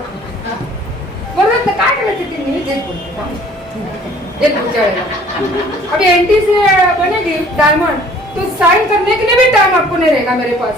बरोबर ना, काय करायचं ते मी तेच बोलते. एक पूछा अभी एंटी से बनेगी डायमंड, तो साइन करने के लिए भी टाइम आपको नहीं रहेगा मेरे पास.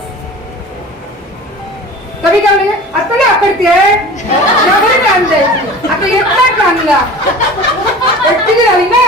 कभी क्या बोलेंगे, आता काय करते टाइम द्यायची, आता येत नाही टाइमला. एकटी झाली ना,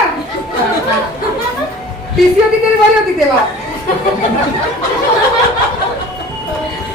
टीसी होती तेरी बरी होती तेव्हा.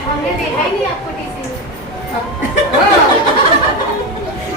हमने देखा ही नहीं आपको टीसी.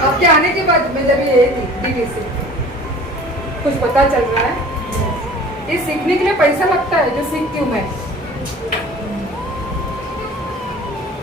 आपके आने के बाद मैं जब ये थी दीदी से कुछ पता चल रहा है. ये सीखने के लिए पैसा लगता है जो सीखती हूँ मैं.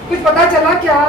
कुछ पता चला क्या?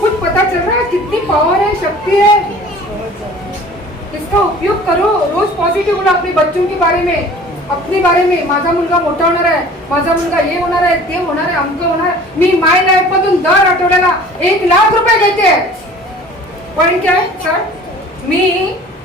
कुछ पता चल रहा है कितनी पावर है, शक्ति है. इसका उपयोग करो. रोज पॉझिटिव्ह बोला अपने बच्चों के बारे में, अपने बारे में. माझा मुलगा मोठा होणार आहे, माझा मुलगा हे होणार आहे, ते होणार आहे, अमक होणार आहे. मी माय लाईफ मधून दर आठवड्याला 1,00,000 रुपये घेते. पॉइंट क्या है सर, मी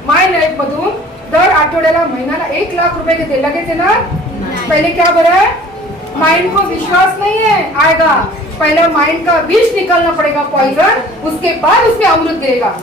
माय लाईफ मधून दर आठवड्याला महिन्याला 1,00,000 रुपये घेते. लगेच येणार? पहले क्या बोला है, माइंड को विश्वास नहीं है आएगा. पहले माइंड का विष निकालना पड़ेगा, पॉइजन. उसके बाद उसमें अमृत गिरेगा.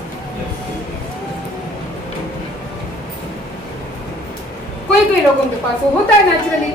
कोई लोगों के पास वो होता है नॅचरली,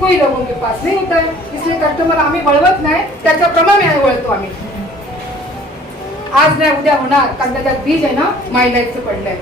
कोई लोगों के पास नहीं होता है. इसलिए कस्टमर आम्ही वळवत नाही, त्याच्याप्रमाणे आम्ही वळतो. आम्ही आज नाही उद्या होणार, कारण त्याच्यात बीज आहे ना माय लाईफचं पडलंय.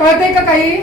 कळतंय का काही?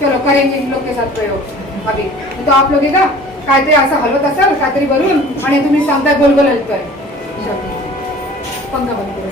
चलो करेंगे इन लोग के साथ प्रयोग अभी. तो आप लोग ना काहीतरी असं हलवत असाल काहीतरी भरून आणि तुम्ही सांगताय गोल गोल हलतोय. पंखा बंद करो,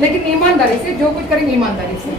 लेकिन ईमानदारी से. जो कुछ करेंगे ईमानदारी से.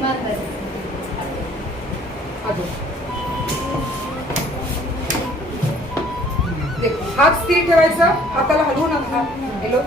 देखो हात स्थिर ठेवायचा, हाताला हलवू नका. हॅलो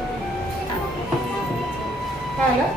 काय आलं?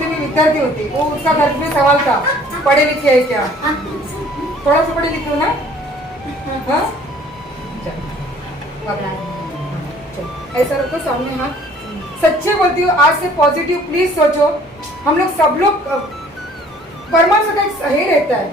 मी विद्यार्थी होती, वो उसका घर में सवाल था, पढ़े लिखे है क्या? थोड़ा सा पढ़े लिखे हो ना? हाँ? ऐसा रखो सामने हाथ. सच्चे बोलती हूँ, आज से पॉजिटिव प्लीज सोचो. हम लोग सब लोग परमात्मा का एक हे रहता है,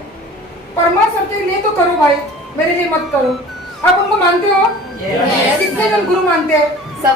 परमात्मा के लिए तो करो भाई, मेरे लिए मत करो. आप उनको मानते हो? कितने जन गुरु मानते हैं? सब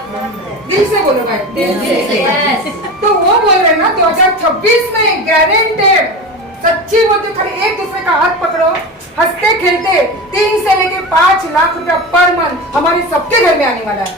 दिल से बोलो भाई, दिल से. तो वो बोल रहे हैं ना 2026 में गारंटेड. सच्ची बोलते, खाली एक दूसरे का हाथ पकड़ो, हंसते खेलते 3 से लेके 5 लाख रुपया पर मंथ हमारे सबके घर में आने वाला है.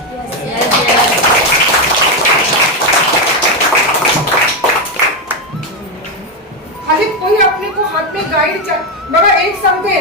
खाली कोई अपने को हाथ में गाईड. बघा एक सांगते,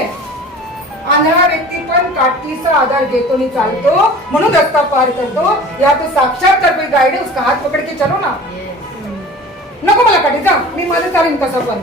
आंधळा व्यक्ती पण काठीचा आधार घेतो आणि चालतो, म्हणून रस्ता पार करतो. या तो साक्षात कोई गाईड है, उसका हाथ पकड़ के चलो ना. नको मला काठी, जा मी माझं चालेन कसं पण.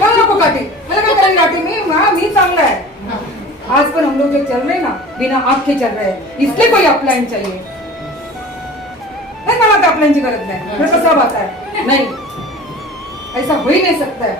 मला नको काठी, मला काय करायची काठी. मी चांगला है. आज पण हम लोग जो चल रहे हैं ना, बिना आँख के चल रहे हैं, इसलिए कोई अपलाइन चाहिए. नहीं मला तो अपलाइन की गरज नहीं. मैं कैसा बात है, नहीं ऐसा हो ही नहीं सकता है.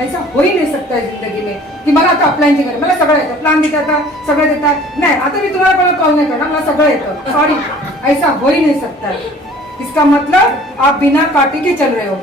ऐसा हो ही नहीं सकता है जिंदगी में की मला आता अपलाइनची गरज. मला सगळं येतं, प्लान देता येतं, सगळं देतात. नाही आता मी तुम्हाला कोणाला कॉल नाही करणार, मला सगळं येतं. सॉरी, ऐसा हो ही नहीं सकता है. इसका मतलब आप बिना काटी के चल रहे हो.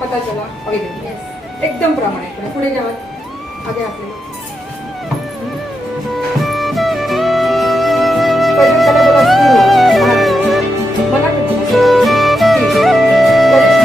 पता चला अभी देखिए एकदम प्रामाणिक पुढे घ्यावं आगे आपल्याला पहिले त्याला बोला सुरू मला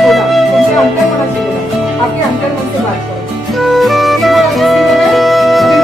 बोला तुमच्या अंतर्मनाशी बोला आपके अंतर्मन से बात करो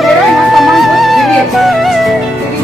मेरा है ना कमांड बहुत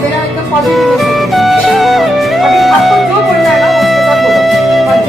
मेरा एकदम पॉजिटिव अभी आपको जो बोलना है ना उसके साथ बोलो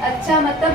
अच्छा मतलब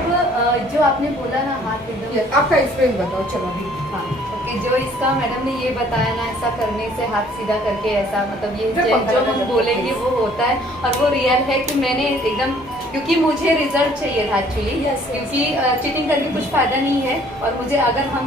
जो आपने बोला ना हाथ एकदम आपका एक्सपीरियंस बताओ चलो अभी हाँ ओके जो इसका मैडम ने ये बताया ना ऐसा करने से हाथ सीधा करके ऐसा मतलब ये जो हम बोलेंगे वो होता है और वो रियल है कि मैंने एकदम क्योंकि मुझे रिजल्ट चाहिए था एक्चुअली क्योंकि चीटिंग करके कुछ फायदा नहीं है और मुझे अगर हम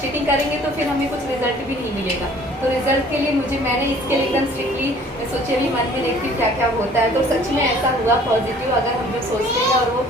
चीटिंग करेंगे तो फिर हमें कुछ रिजल्ट भी नहीं मिलेगा तो रिजल्ट के लिए मैंने इसके लिए एकदम स्ट्रिक्टली सोचे भी मन में देखती क्या क्या होता है तो सच में ऐसा हुआ पॉजिटिव अगर हम जो सोचते हैं और वो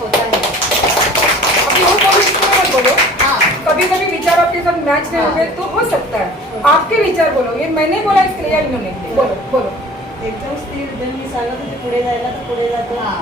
होता है अभी वो बोलो हाँ कभी कभी विचार आपके साथ मैच नहीं होंगे तो हो सकता है आपके विचार बोलो ये मैंने बोला इसके लिए इन्होंने बोलो बोलो एकदम स्थिर जर मी सांगत होते पुढे जायला तर पुढे जातो हा,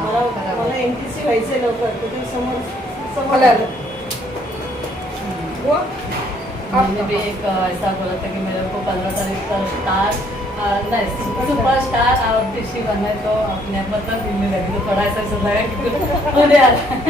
मला एमटीसी व्हायचंय लवकर तर ते समोर मला वो आपने भी एक ऐसा बोला था कि मेरे को 15 तारीख का स्टार नहीं सुपर स्टार और टीसी बनना है तो अपने आप मतलब मिलने लगी तो थोड़ा ऐसा सब लगा कि होने आ रहा है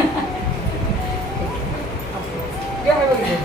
ये है बोलिए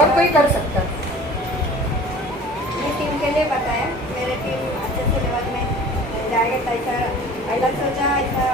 और कोई कर सकता है मैं टीम के लिए बताया मेरे टीम अच्छे से लेवल में जाएगा कैसा अलग सोचा ऐसा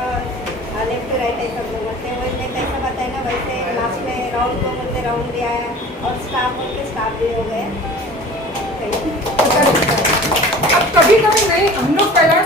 लेफ्ट टू राइट ऐसा बोलते हैं वही कैसा बताया ना वैसे लास्ट में राउंड को बोलते राउंड दिया है और स्टाफ बोलते स्टाफ भी हो गए अब कभी कभी नहीं हम लोग पहले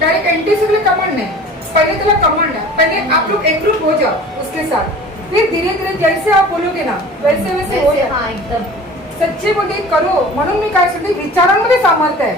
डायरेक्ट एंटी से कमांड नहीं पहले तो कमांड है पहले आप लोग एक ग्रुप हो जाओ उसके साथ फिर धीरे धीरे जैसे आप बोलोगे ना वैसे वैसे हो जाए हाँ एकदम सच्चे बोलते करो म्हणून मी काय सांगते विचारांमध्ये सामर्थ्य आहे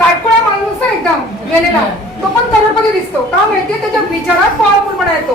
काटकोळा माणूस आहे एकदम गेलेला तो पण करोडपती दिसतो का माहितीये त्याच्या विचारात पॉवरफुल बनायतो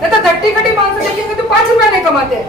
नहीं तो धट्टी कटी माणसं देखेंगे तो 5 रुपया नहीं कमाते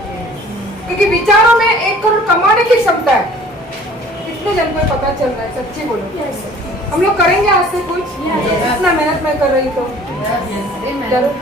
क्योंकि विचारों में 1 करोड़ कमाने की क्षमता है कितने जन को पता चल रहा है सच्ची बोलो हम लोग करेंगे आज से कुछ इतना मेहनत मैं कर रही तो जरूर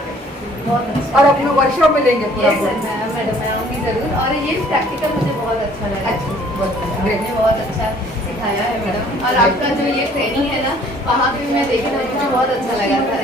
और अपने वर्षों में लेंगे पूरा मैडम मैं आऊँगी जरूर और ये प्रैक्टिकल मुझे बहुत अच्छा लगा आपने बहुत अच्छा सिखाया है मैडम और आपका जो ये ट्रेनिंग है ना वहाँ पे मैं देखी ना मुझे बहुत अच्छा लगा था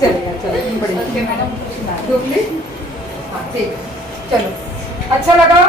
चलेगा चलो बढ़िया ओके मैडम डुप्ली हाँ ठीक चलो अच्छा लगा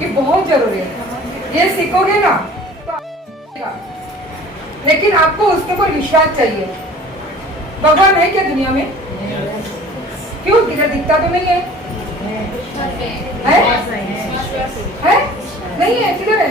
ये बहुत जरूरी है ये सीखोगे ना तो लेकिन आपको उसके ऊपर विश्वास चाहिए भगवान है क्या दुनिया में क्यों दिखता तो नहीं है है नहीं है किधर है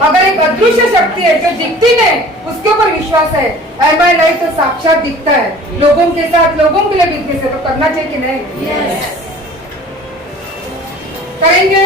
अगर एक अदृश्य शक्ति है जो दिखती नहीं उसके ऊपर विश्वास है एमआई लाइफ तो साक्षात दिखता है लोगों के साथ लोगों के लिए बिजनेस है तो करना चाहिए कि नहीं करेंगे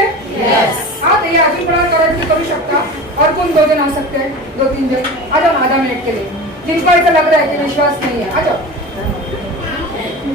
हाँ तो ये अजून कोणाला करायचं करू शकता और कौन 2 जन आ सकते हैं 2-3 जन आ जाओ आधा मिनट के लिए जिनको ऐसा लग रहा है कि विश्वास नहीं है आ जाओ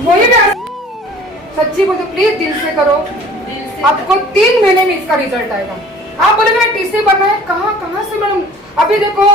कोई भी सच्ची बोलो प्लीज दिल से करो आपको 3 महीने में इसका रिजल्ट आएगा आप बोलेगे टीसी बनना है कहाँ से मैडम अभी देखो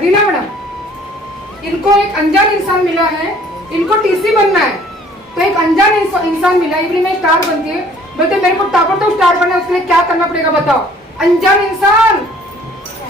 रीना मैडम इनको एक अनजान इंसान मिला है इनको टीसी बनना है तो एक अनजान इंसान मिला इवरी में स्टार बनती है बोलते मेरे को ताबड़तोड़ स्टार बनना है उसके लिए क्या करना पड़ेगा बताओ अनजान इंसान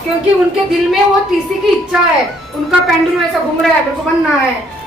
क्योंकि उनके दिल में वो टीसी की इच्छा है उनका पेंडुलम ऐसा घूम रहा है मेरे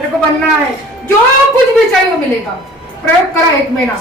को बनना है जो कुछ भी चाहिए वो मिलेगा प्रयोग करा 1 महीना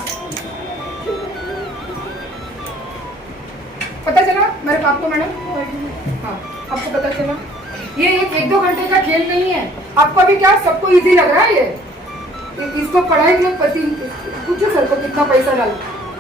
पता चला मेरे पाप को मैडम हाँ आपको पता चला? ये एक दो घंटे का खेल नहीं है। आपको अभी क्या सबको इजी लग रहा है ये? इसको पढ़ाई के लिए पूछो सर को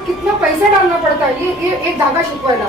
कितना पैसा डालना पड़ता है ये एक धागा शिकवायला।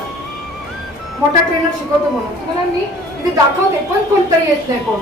मोठा ट्रेनर शिकवतो म्हणून तुम्हाला मी इथे दाखवते पण कोणताही येत नाही कोण.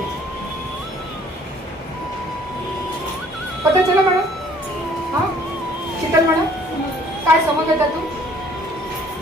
पता चला मॅडम? हा शीतल मॅडम काय समज येतात?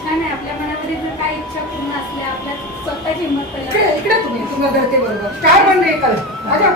छान आहे. आपल्या मनामध्ये जर काही इच्छा पूर्ण असल्या आपल्या स्वतःची हिंमत इकडे इकडे तुम्ही घरते बरोबर स्टार बन रहे कल आजा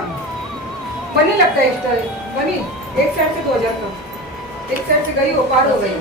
बनने लगता है स्टार बनी एक साइड से 2000 कम एक साइड से गई वो पार हो गई.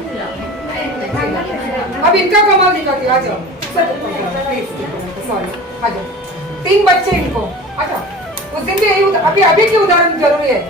अब इनका कमाल दिखाती आ जाओ सॉरी आ जाओ. 3 बच्चे इनको आ जाओ. उस दिन भी यही अभी की उदाहरण जरूरी है.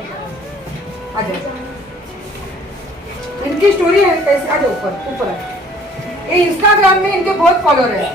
आ जाओ इनकी स्टोरी है कैसे. आ जाओ ऊपर ये इंस्टाग्राम में इनके बहुत फॉलोअर है.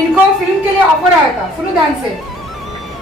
इनको फिल्म के लिए ऑफर आया था. सुनो ध्यान से.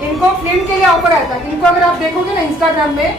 इनको फिल्म के लिए ऑफर आया था. इनको अगर आप देखोगे ना इंस्टाग्राम में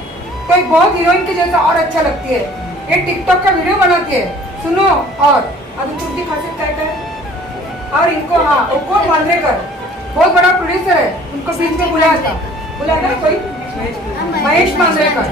तो एक बहुत हीरोइन के जैसा और अच्छा लगती है. ये टिकटॉक का वीडियो बनाती है. सुनो और अभी तुमकी खासियत क्या है. और इनको हाँ कौन मांद्रेकर बहुत बड़ा प्रोड्यूसर है. उनको बीच में बुलाया ना कोई महेश मांद्रेकर.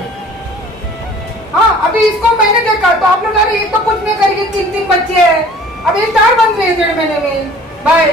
हाँ अभी इसको मैंने देखा तो आप लोग अरे ये तो कुछ नहीं करेगी. 3 बच्चे हैं अभी स्टार बन रहे हैं 1.5 महीने में बाय.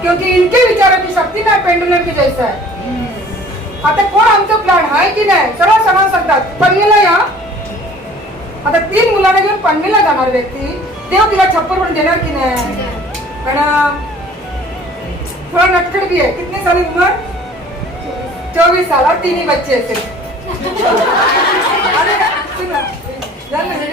क्योंकि इनके विचारों की शक्ती ना पेंडुलम की जैसा है. आता कोण आमचं प्लॅन आहे की नाही सर्व समान सांगतात. पनवेलला या आता 3 मुलांना घेऊन पनवेलला जाणार व्यक्ती देव तिला छप्पर पण देणार की नाही. पण थोड़ा नटखट भी है. कितने साल उम्र? 24 साल और 3 ही बच्चे ऐसे.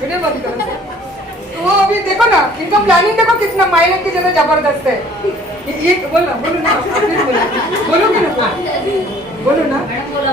वीडियो बंद करो. वो अभी देखो ना इनका प्लानिंग देखो कितना माइलेज की जैसा जबरदस्त है. ये बोलो ना बोलोगे ना बोलो ना.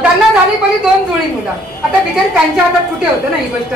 त्यांना झाली पहिली 2 जुळी मुलं. आता बिचारी त्यांच्या हातात कुठे होतं ना ही गोष्ट.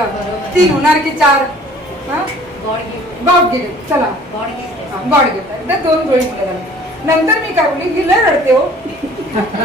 3 होणार की 4 गॉड गिफ्ट. चला गॉड गिफ्ट 2 जुळी मुलं झाली. नंतर मी काय बोलली हिला रडते हो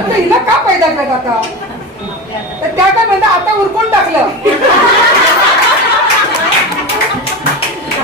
हिला का पैदा करत आता. तर त्या काय म्हणता आता उरकून टाकलं.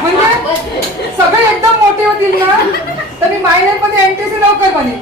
म्हणजे सगळे एकदम मोठे होतील ना तर मी मायलेज मध्ये एनटीसी लवकर बनेल.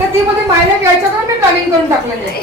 तर ती मध्ये मायलेज यायच्याकडे मी प्लॅनिंग करून टाकलेलं आहे.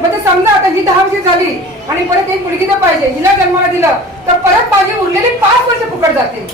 मग ते समजा आता ही 10 वर्ष झाली आणि परत एक मुलगी तर पाहिजे. हिला जन्माला दिलं तर परत माझी उरलेली 5 वर्ष फुकट जातील.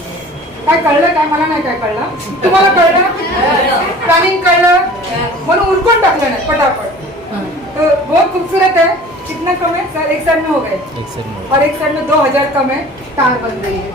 काय कळलं काय मला नाही काय कळलं. तुम्हाला कळलं प्लॅनिंग कळलं म्हणून उरकून टाकलं नाही पटापट. तो बहुत खूबसूरत है. कितना कम है सर? 1 साइड में हो गए और 1 साइड में 2000 कम है. स्टार बन रही है.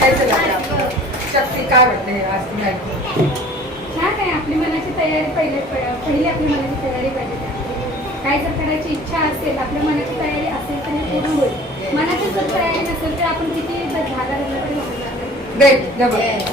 कैसे लग रहा है आपको? शक्ती काय वाटते हैं आज तुम्ही ऐकून? छान आहे. आपली मनाची तयारी पहिली आपली मनाची तयारी पाहिजे. काय जर करायची इच्छा असेल आपल्या मनाची तयारी असेल तर हे पूर्ण होईल. मनाची जर तयारी नसेल तर आपण किती धागा दिला तरी होणार नाही. देख जबरदस्त.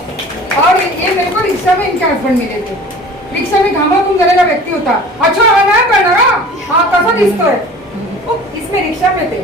और ये मेरे को रिक्शा में इनके हस्बैंड मिले थे. रिक्शा में घामाघूम झालेला व्यक्ती होता. अच्छा हा नाही करणार हा कसा दिसतोय. इसमें रिक्शा में थे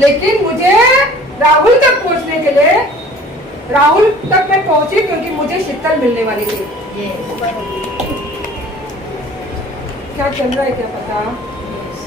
लेकिन मुझे राहुल तक पहुंचने के लिए राहुल तक मैं पहुंची क्योंकि मुझे शीतल मिलने वाली थी. क्या चल रहा है क्या पता.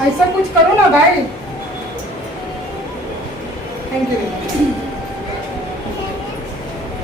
ऐसा कुछ करो ना भाई. Thank you.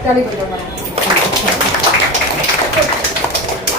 ताली बजाओ.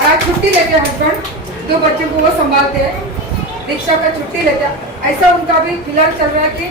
आज छुट्टी लेते हैं हस्बैंड. 2 बच्चों को वो संभालते हैं. रिक्शा का छुट्टी लेते हैं. ऐसा उनका भी फिलहाल चल रहा है कि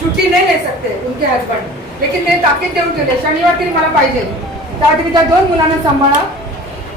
छुट्टी नहीं ले सकते उनके हस्बैंड. लेकिन ते ताकीद देऊन ठेवले शनिवार तरी मला पाहिजे. त्याआधी मी त्या 2 मुलांना सांभाळा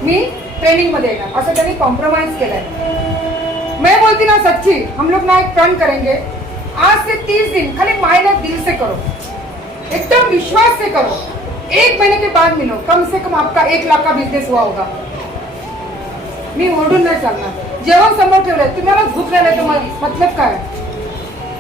मी ट्रेनिंग मध्ये येणार असं त्यांनी कॉम्प्रोमाइज केलंय. मैं बोलती ना सच्ची हम लोग ना एक प्रण करेंगे. आज से 30 दिन खाली मायने दिल से करो. एकदम विश्वास से करो. 1 महीने के बाद मिलो. कम से कम आपका 1 लाख का बिजनेस हुआ होगा. मी ओढून नाही चालणार. जेवण समोर ठेवलंय तुम्हाला भूक नाही तो मतलब काय.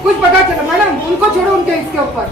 कुछ पता चला मैडम उनको छोड़ो उनके इसके ऊपर.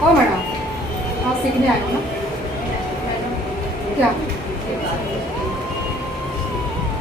हो मैडम हाँ सीखने आए हो ना. क्या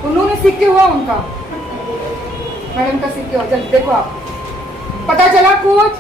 उन्होंने सीख के हुआ उनका मैडम का सीख के हुआ. जल्दी देखो आप पता चला कुछ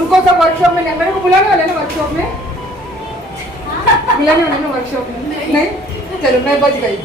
उनको सब वर्कशॉप में मेरे को बुलाने वाले ना वर्कशॉप में बुलाने वाले ना वर्कशॉप में नहीं. चलो मैं बच गई.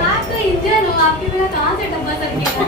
आप तो इंजन हो. आपके बिना कहाँ से डब्बा सरकेगा.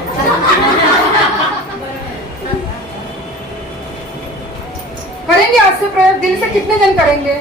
करेंगे आज से प्रयोग, दिल से कितने जण करेंगे?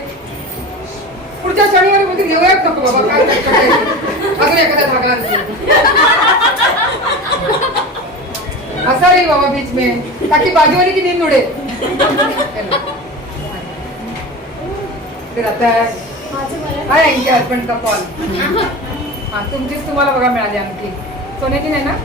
पुढच्या शनिवारी मध्ये घेऊयात नको बाबा, काय अजून एखादा धागा असेल असा रही बाबा बीच में, ताकि बाजू वाली की नींद उड़े. फिर आता है काय इनके हस्बंड का कॉल. हा तुमचीच तुम्हाला बघा मिळाली आणखी. सोन्याची नाही ना?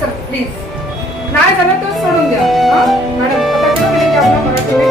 सर प्लीज, नाही झालं तर सोडून द्या. हा मॅडम पता करो मैंने क्या बोला मराठी में.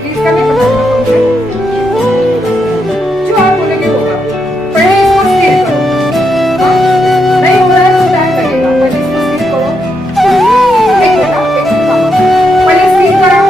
प्लीज का नहीं पता चला तुमसे. जो आप बोलेंगे होगा. पहले इसको स्थिर करो. हाँ? नहीं हो रहा है तो टाइम लगेगा. पहले इसको स्थिर करो. एक मिनट, एक मिनट थांबा. पहिले स्थिर करा.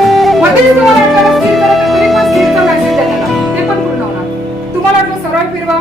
मध्येच तुम्हाला वाटलं स्थिर करा तर तुम्ही पण स्थिरचा मेसेज द्या त्याला. ते पण पूर्ण होणार. तुम्हाला वाटलं सरळ फिरवा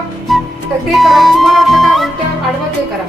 तर ते करा. तुम्हाला वाटलं काय उलट्या आडवा ते करा.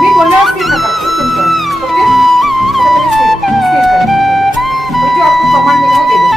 मी बोलल्यावर स्थिर नका करू तुमचं. ओके? आता पहिले स्थिर करा. और जो आपको कमांड देना हो दे दो.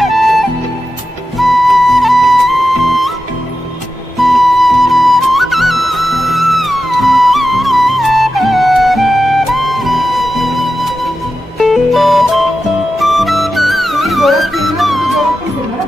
तुम्ही जोरात फिरणार, तुम्ही जोरात पण फिरणार.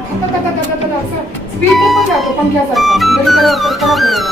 धक असं स्पीडने पण जातो पंख्यासारखा. घरी करा पटकन फिरवा.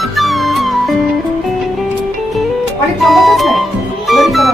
आणि थांबतच नाही. घरी करा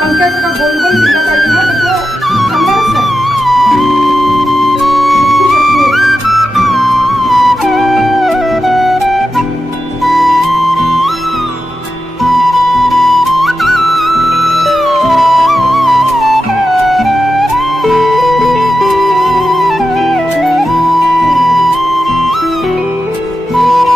पंख्याचं का गोल गोल फिरला पाहिजे ना, तर तो थांबणारच नाही. इतकी शक्ती आहे.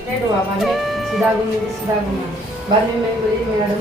स्ट्रेट हुआ, बाद में सीधा घूमा. बाद में मैं बोली मैडम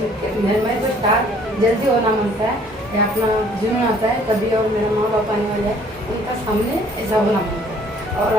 मैं तो स्टार जल्दी होना मानता है, ये अपना जुनून आता है कभी, और मेरा माँ बाप आने वाले हैं उनका सामने ऐसा होना मानता है. और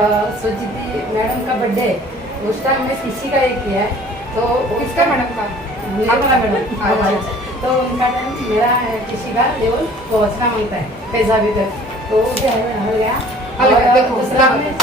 सोची थी मैडम का बर्थडे, उस टाइम मैं किसी का एक किया है तो किसका मैडम का? हमारा मैडम. तो उनका टाइम मेरा किसी का लेवल पहुँचना मांगता है पैसा भी कर, तो वो क्या है हल गया. हल गया, देखो, दूसरा मैं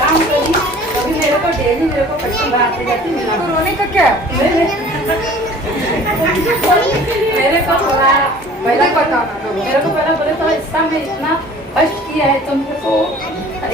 काम करी, कभी मेरे को डेली मेरे को कस्टमर आते जाते मिला. तो रोने का क्या? मेरे को थोड़ा पहला बताना. मेरे को पहला बोले तो इसका मैं इतना कष्ट किया है तो मेरे को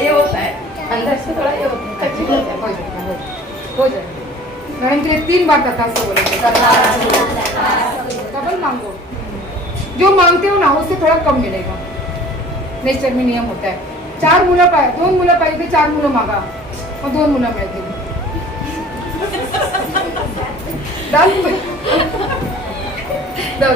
ये होता है अंदर से थोड़ा ये होता है तकलीफ होता है. हो जाए. मैडम के लिए 3 बार तथास्तु बोलेंगे. डबल मांगो. जो मांगते हो ना उससे थोड़ा कम मिलेगा. नेचर में नियम होता है. 4 मुलं पाहिजे, 2 मुलं पाहिजे, 4 मुलं मागा मग 2 मुलं मिळतील. जाऊ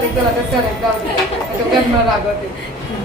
दे चला तर सर जाऊ दे. डोक्यात मला रागवते.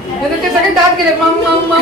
नंतर ते सगळे दात गेले मग मग मग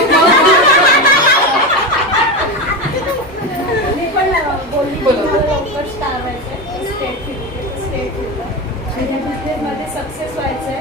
मी पण बोलली बोला. लवकर स्टार व्हायचंय, स्टेट फिल्ड आणि बिझनेसमध्ये सक्सेस व्हायचंय,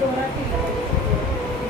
जोरात केलं.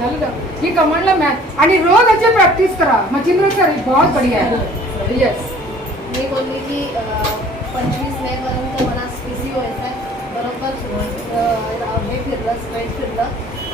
झालं का? ही कमांडला मॅच आणि रोज याची प्रॅक्टिस करा. मचिंद्र सर बहुत बढ़िया है. यस. मी बोलली की 25 मेपर्यंत मला स्पीसी व्हायचं आहे. बरोबर हे फिरलं, स्ट्रेट फिरलं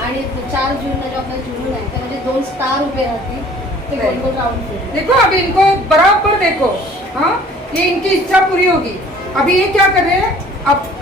आणि 4 जूनला जो आपला जुनून आहे त्यामध्ये 2 स्टार उभे राहतील. ते गोल गोल राऊंड फिरले. देखो अभी इनको बराबर देखो. हाँ ये इनकी इच्छा पूरी होगी. अभी ये क्या कर रहे हैं,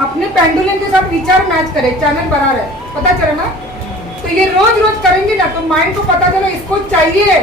अपने पेंडुलम के साथ विचार मैच करे. चैनल बना रहे, पता चला ना. तो ये रोज रोज करेंगे ना तो माइंड को पता चला इसको चाहिए.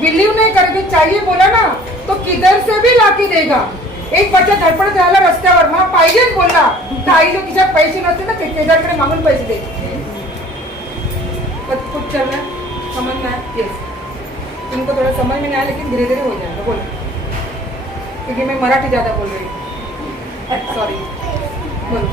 बिलीव नहीं करेंगे, चाहिए बोला ना तो किधर से भी लाके देगा. एक बच्चा धडपडत राहिला रस्त्यावर, मला पाहिजेच बोलला तर आई जो खिशात पैसे नसते ना ते त्याच्याकडे मागून पैसे दे. कुछ चल रहा है, समझ में आया? यस. तुमको थोड़ा समझ में नहीं आया लेकिन धीरे धीरे हो जाएगा. बोलो, क्योंकि मैं मराठी ज्यादा बोल रही हूँ. सॉरी. बोलो.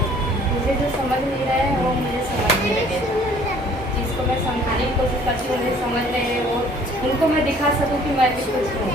मुझे जो समझ नहीं रहा है वो मुझे समझ नहीं लगे. जिसको मैं समझाने की कोशिश करती हूँ मुझे समझ रहे हैं, वो उनको मैं दिखा सकूँ कि मैं भी कुछ हूँ.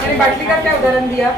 मैंने बाटली का क्या उदाहरण दिया.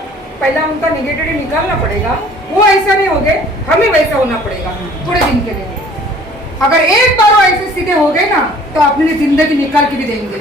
पहला उनका निगेटिव निकालना पड़ेगा. वो ऐसा नहीं हो गए, हमें वैसा होना पड़ेगा थोड़े दिन के लिए. अगर एक बार वो ऐसे सीधे हो गए ना तो अपने लिए जिंदगी निकाल के भी देंगे.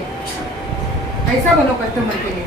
ऐसा बनो कस्टमर के लिए.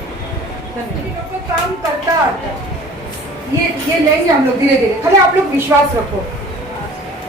लोग काम करता ये लेंगे हम लोग धीरे धीरे. खाली आप लोग विश्वास रखो.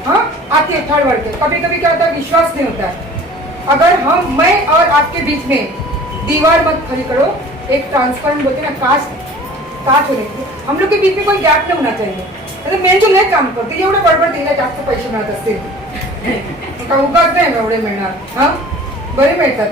हाँ आती है थर्ड वर्ड के। कभी कभी क्या होता है, विश्वास नहीं होता है। अगर मैं और आपके बीच में दीवार मत खड़ी करो, एक ट्रांसपेरेंट बोलते हैं ना, काच होने की, हम लोग के बीच में कोई गॅप नाही होना चाहिए। आता मी जो लय काम करते, एवढं बडबड दिला जास्त पैसे मिळत असतील का, उगाच नाही एवढे मिळणार, हा बरे मिळतात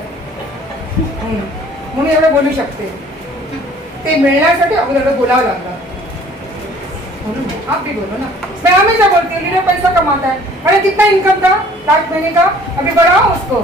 म्हणून एवढं बोलू शकते। ते मिळण्यासाठी अगोदर बोलावं लागलं। आप भी बोलो ना। मैं हमेशा बोलती हूँ लीडर पैसा कमाता है, अरे कितना इनकम था लास्ट महीने का, अभी बढ़ाओ उसको।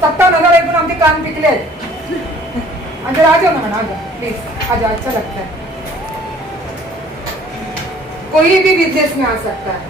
57,000 एकदम आपके कान पिकले। अंदर आ जाओ ना, आ जाओ प्लीज, आ जाओ, अच्छा लगता है। कोई भी बिजनेस में आ सकता है,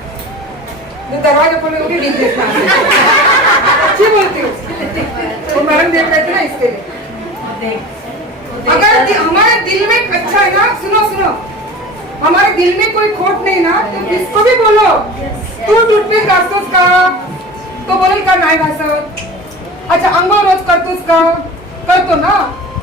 जो दरवाजा खोले वो भी बिजनेस में आ सकता है। अच्छी बोलती हूँ, वो मैडम देख रहे थे ना, इसके लिए। अगर हमारे दिल में अच्छा है ना, सुनो, हमारे दिल में कोई खोट नहीं ना, तो किसको भी बोलो तू टूथपेस्ट घासतोस का, तो बोलेल का नाही घासत। अच्छा अंघोळ रोज करतोस का, करतो ना,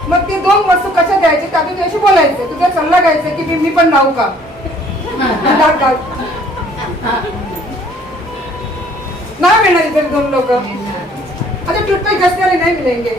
मग ते 2 वस्तू कशा द्यायचे त्यातून अशी बोलायचे, तुझा सल्ला घ्यायचा की मी पण लावू का, नाही मिळणार इथे 2 लोक। अच्छा टूथपेस्ट घासने वाले नहीं मिलेंगे,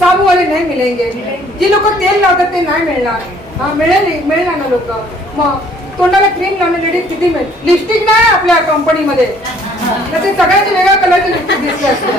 साबू वाले नहीं मिलेंगे, जे लोक तेल लावतात ते नाही मिळणार। हा मिळेल ना लोक। मग तोंडाला क्रीम लावणे लेडीज किती मिळेल, लिपस्टिक नाही आपल्या कंपनीमध्ये, तर ते सगळ्यांचे वेगळ्या कलरचे लिपस्टिक दिसते असते।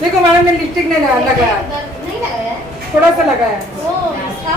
देखो मैडम ने लिपस्टिक नहीं लगाया, नहीं लगाया है? थोड़ा सा लगाया, ओ,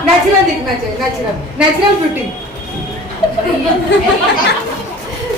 नेचुरल दिखना चाहिए, नेचुरल ब्यूटी।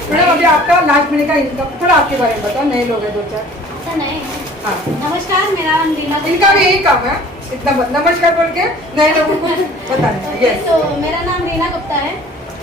मैडम अभी आपका लास्ट महीने का इनकम थोड़ा आपके बारे में बताओ, नए लोग हैं 2-4। ऐसा नहीं। हाँ नमस्कार, मेरा नाम रीना इनका भी यही काम है, इतना नमस्कार बोल के नए लोगों को बताना है। यस, तो मेरा नाम रीना गुप्ता है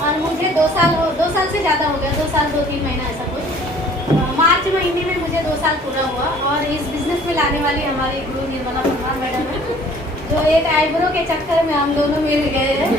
और मुझे 2 साल से ज़्यादा हो गया, 2 साल 2-3 महीना ऐसा कुछ। मार्च महीने में मुझे 2 साल पूरा हुआ और इस बिजनेस में लाने वाली हमारी गुरु निर्मला परमार मैडम है, जो एक आईब्रो के चक्कर में हम दोनों मिल गए हैं।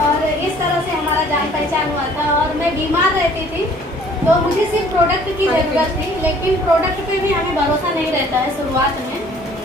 और इस तरह से हमारा जान पहचान हुआ था। और मैं बीमार रहती थी, तो मुझे सिर्फ प्रोडक्ट की ज़रूरत थी, लेकिन प्रोडक्ट पे भी हमें भरोसा नहीं रहता है शुरुआत में।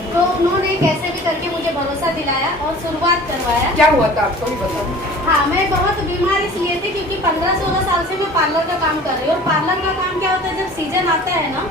तो उन्होंने कैसे भी करके मुझे भरोसा दिलाया और शुरुआत करवाया। क्या हुआ था आपको भी बताओ। हाँ, मैं बहुत बीमार इसलिए थी क्योंकि 15-16 साल से मैं पार्लर का काम कर रही हूँ। और पार्लर का काम क्या होता है, जब सीजन आता है ना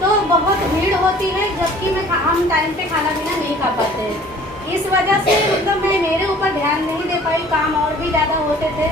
तो बहुत भीड़ होती है, जबकि हम टाइम पे खाना पीना नहीं खा पाते हैं। इस वजह से मतलब मेरे ऊपर ध्यान नहीं दे पाई, काम और भी ज़्यादा होते थे,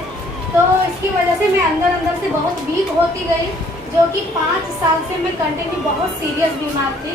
तो इसकी वजह से मैं अंदर से बहुत वीक होती गई, जो कि 5 साल से मैं कंटिन्यू बहुत सीरियस बीमार थी।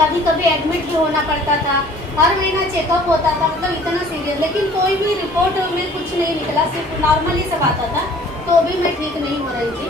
कभी कभी एडमिट भी होना पड़ता था, हर महीना चेकअप होता था, मतलब इतना सीरियस। लेकिन कोई भी रिपोर्ट में कुछ नहीं निकला, सिर्फ नॉर्मली सब आता था, तो भी मैं ठीक नहीं हो रही थी।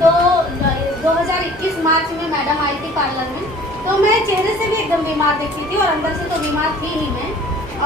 तो 2021 मार्च में मैडम आई थी पार्लर में, तो मैं चेहरे से भी एकदम बीमार दिखती थी और अंदर से तो बीमार थी ही मैं।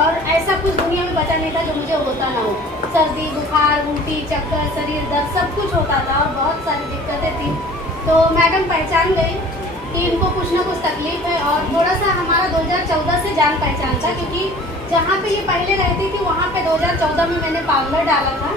और ऐसा कुछ दुनिया में बचा नहीं था जो मुझे होता ना हो। सर्दी, बुखार, उल्टी, चक्कर, शरीर दर्द सब कुछ होता था और बहुत सारी दिक्कतें थी। तो मैडम पहचान गई कि इनको कुछ ना कुछ तकलीफ है। और थोड़ा सा हमारा 2014 से जान पहचान था, क्योंकि जहाँ पे ये पहले रहती थी वहाँ पे 2014 में मैंने पार्लर डाला था,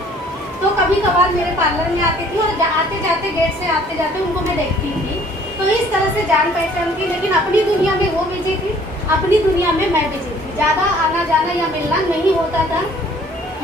तो कभी कभार मेरे पार्लर में आती थी और आते जाते गेट से आते जाते उनको मैं देखती थी। तो इस तरह से जान पहचान थी, लेकिन अपनी दुनिया में वो बिजी थी, अपनी दुनिया में मैं बिजी थी। ज़्यादा आना जाना या मिलना नहीं होता था।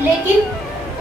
लेकिन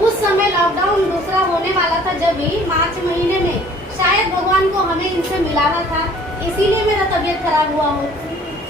उस समय लॉकडाउन दूसरा होने वाला था, जब भी मार्च महीने में शायद भगवान को हमें इनसे मिलाना था, इसीलिए मेरा तबीयत खराब हुआ हो,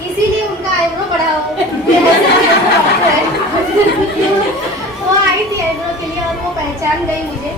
इसीलिए उनका आईब्रो बढ़ा हो। वो आई थी आईब्रो के लिए और वो पहचान गई मुझे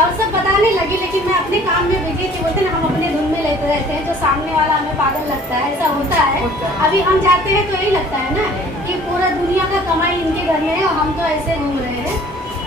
और सब बताने लगी, लेकिन मैं अपने काम में बिजी थी। बोलते ना, हम अपने धुन में लेते रहते हैं, जो सामने वाला हमें पागल लगता है, ऐसा होता है। अभी हम जाते हैं तो यही लगता है ना कि पूरा दुनिया का कमाई इनके घर में है और हम तो ऐसे घूम रहे हैं,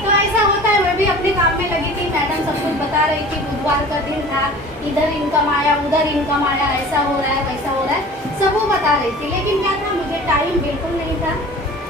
तो ऐसा होता है। मैं भी अपने काम में लगी थी, मैडम सब कुछ बता रही थी। बुधवार का दिन था, इधर इनकम आया, उधर इनकम आया, ऐसा हो रहा है, वैसा हो रहा है, सब वो बता रही थी। लेकिन क्या था, मुझे टाइम बिल्कुल नहीं था,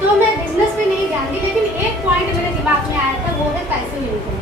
तो मैं बिजनेस पे नहीं ध्यान दी। लेकिन एक पॉइंट मेरे दिमाग में आया था, वो है पैसे इनकम,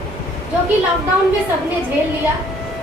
जो कि लॉकडाउन में सबने झेल लिया।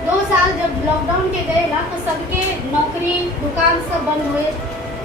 2 साल जब लॉकडाउन के गए ना, तो सबके नौकरी, दुकान सब बंद हुए,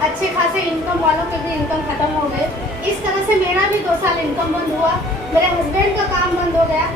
अच्छे खासे इनकम वालों के भी इनकम खत्म हो गए। इस तरह से मेरा भी 2 साल इनकम बंद हुआ, मेरे हस्बैंड का काम बंद हो गया।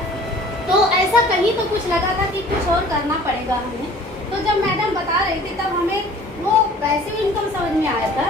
तो ऐसा कहीं तो कुछ लगा था कि कुछ और करना पड़ेगा हमें। तो जब मैडम बता रही थी, तब हमें वो पैसिव इनकम समझ में आया था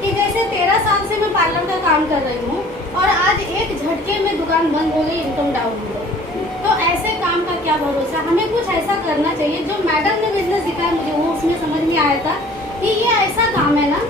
कि जैसे 13 साल से मैं पार्लर का काम कर रही हूँ और आज एक झटके में दुकान बंद हो गई, इनकम डाउन हो गई। तो ऐसे काम का क्या भरोसा, हमें कुछ ऐसा करना चाहिए। जो मैडम ने बिजनेस दिखाया मुझे वो उसमें समझ में आया था कि ये ऐसा काम है ना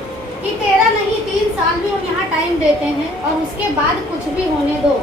कि 13 नहीं 3 साल भी हम यहाँ टाइम देते हैं और उसके बाद कुछ भी होने दो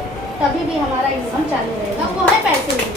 तभी भी हमारा इनकम चालू रहेगा, वो है पैसे में।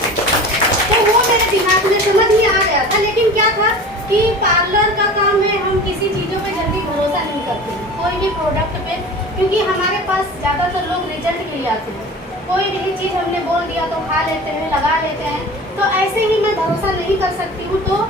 तो वो मेरे दिमाग में समझ में आ गया था। लेकिन क्या था कि पार्लर का काम है, हम किसी चीज़ों पे जल्दी भरोसा नहीं करते कोई भी प्रोडक्ट पे, क्योंकि हमारे पास ज़्यादातर लोग रिजल्ट के लिए आते हैं। कोई भी चीज़ हमने बोल दिया तो खा लेते हैं, लगा लेते हैं, तो ऐसे ही मैं भरोसा नहीं कर सकती हूँ। तो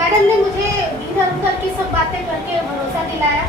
मैडम ने मुझे इधर उधर की सब बातें करके भरोसा दिलाया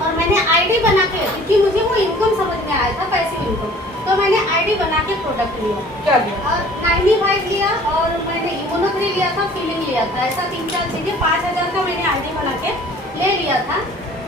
और मैंने आईडी बना के, क्योंकि मुझे वो इनकम समझ में आया था, पैसिव इनकम, तो मैंने आईडी बना के प्रोडक्ट लिया। क्या लिया? और 95 लिया और मैंने इम्यूनो3 लिया था, फीलिंग लिया था, ऐसा 3-4 चीज़ें 5000 का मैंने आईडी बना के ले लिया था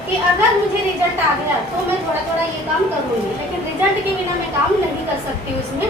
कि अगर मुझे रिजल्ट आ गया तो मैं थोड़ा थोड़ा ये काम करूँगी, लेकिन रिजल्ट के बिना मैं काम नहीं कर सकती उसमें।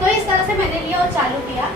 तो इस तरह से मैंने लिया और चालू किया।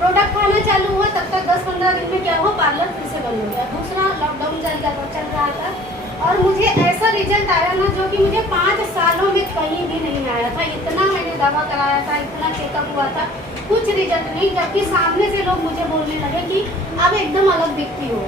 प्रोडक्ट आना चालू हुआ तब तक 10-15 दिन में क्या हुआ, पार्लर फिर से बंद हो गया। दूसरा लॉकडाउन चल रहा था और मुझे ऐसा रिजल्ट आया ना जो कि मुझे 5 सालों में कहीं भी नहीं आया था। इतना मैंने दवा कराया था, इतना चेकअप हुआ था, कुछ रिजल्ट नहीं। जबकि सामने से लोग मुझे बोलने लगे कि अब एकदम अलग दिखती हो,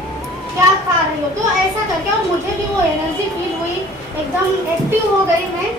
क्या खा रही हो, तो ऐसा करके और मुझे भी वो एनर्जी फील हुई, एकदम एक्टिव हो गई मैं।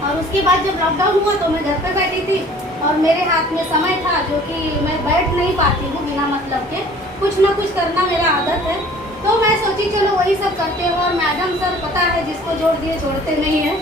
और उसके बाद जब लॉकडाउन हुआ तो मैं घर पे बैठी थी और मेरे हाथ में समय था जो कि मैं बैठ नहीं पाती हूँ बिना मतलब के, कुछ ना कुछ करना मेरा आदत है। तो मैं सोची चलो वही सब करते हो, और मैडम सर पता है जिसको जोड़ दिए छोड़ते नहीं है।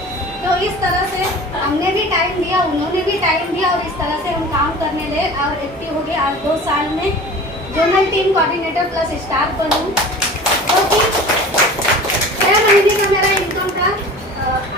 तो इस तरह से हमने भी टाइम दिया, उन्होंने भी टाइम दिया और इस तरह से हम काम करने लगे और एक्टिव हो गए। आज 2 साल में zonal team coordinator plus star पर हूँ। तो कि 6 महीने का मेरा इनकम था।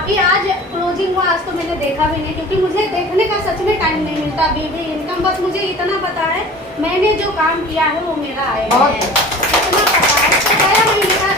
अभी आज क्लोजिंग हुआ, आज तो मैंने देखा भी नहीं क्योंकि मुझे देखने का सच में टाइम नहीं मिलता अभी भी इनकम। बस मुझे इतना पता है मैंने जो काम किया है वो मेरा आया है, इतना पता है। 6 महीने का,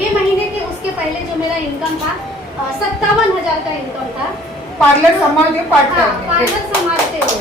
ये महीने के उसके पहले जो मेरा इनकम था 57,000 का इनकम था। पार्लर संभालते पार्ट हाँ, टाइम पार्लर संभालते हुए।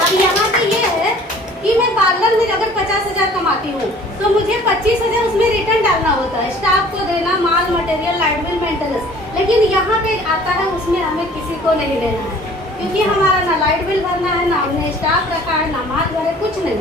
अब यहाँ पे ये है कि मैं पार्लर में अगर 50,000 कमाती हूँ तो मुझे 25,000 उसमें रिटर्न डालना होता है, स्टाफ को देना, माल मटेरियल, लाइट बिल, मेंटेनेंस। लेकिन यहाँ पे आता है उसमें हमें किसी को नहीं देना है, क्योंकि हमारा ना लाइट बिल भरना है, ना हमने स्टाफ रखा है, ना माल भरे, कुछ नहीं।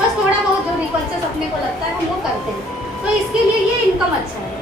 बस थोड़ा बहुत जो रिपर्चेस अपने को लगता है हम वो करते हैं। तो इसके लिए ये इनकम अच्छा है।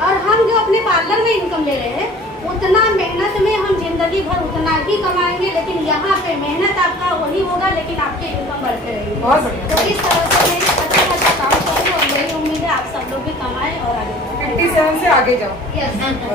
और हम जो अपने पार्लर में इनकम ले रहे हैं उतना मेहनत में हम जिंदगी भर उतना ही कमाएंगे, लेकिन यहाँ पे मेहनत आपका वही होगा लेकिन आपके इनकम बढ़ते रहेंगे। बहुत बढ़िया। तो इस तरह से मैं अच्छा काम करूँ और मेरी उम्मीद है आप सब लोग भी कमाएं और आगे बढ़ें। 57 से आगे जाओ। यस।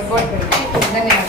बहुत बढ़िया, धन्यवाद।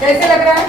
कैसे लग रहा है?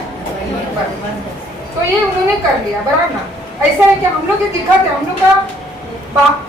तो ये उन्होंने कर लिया बराबर ना। ऐसा है कि हम लोग ये दिखाते हैं,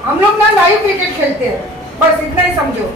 हम लोग ना लाइव क्रिकेट खेलते हैं, बस इतना ही समझो।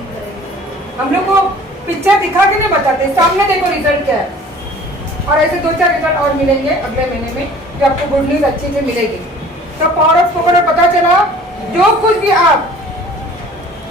हम लोग को पिक्चर दिखा के नहीं बताते, सामने देखो रिजल्ट क्या है। और ऐसे 2-4 रिजल्ट और मिलेंगे अगले महीने में जो आपको गुड न्यूज अच्छी से मिलेगी। तो पावर ऑफ कोकोनट पता चला, जो कुछ भी आप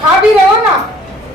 खा भी रहे हो ना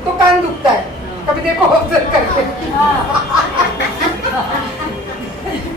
तो कान दुखता है, कभी देखो ऑब्जर्व करके।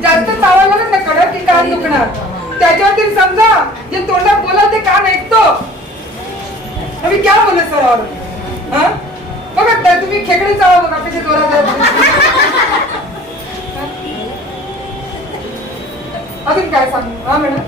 जास्त चावायला लागत ना कडक की कान दुखणार, त्याच्यावरती समजा जे तोंडात बोला ते कान ऐकतो। अभी क्या बोले सर और हाँ? बघा तुम्ही खेकडे चावा बघा कसे जोरात। अजून काय सांगू? हाँ मैडम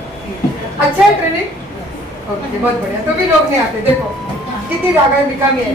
अच्छा है ट्रेनिंग, ओके बहुत बढ़िया। तो भी लोग नहीं आते, देखो कितनी जगह रिकामी है।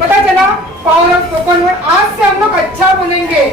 पता चला पावर ऑफ कोकोनट। आज से हम लोग अच्छा बोलेंगे।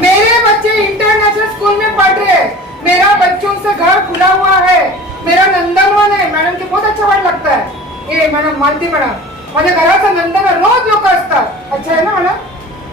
मेरे बच्चे इंटरनेशनल स्कूल में पढ़ रहे हैं, मेरा बच्चों से घर खुला हुआ है, मेरा नंदनवन है। मैडम के बहुत अच्छा वर्ड लगता है ये मैडम, मानती मैडम। माझ्या घराचं नंदन रोज लोक असतात। अच्छा है ना मैडम?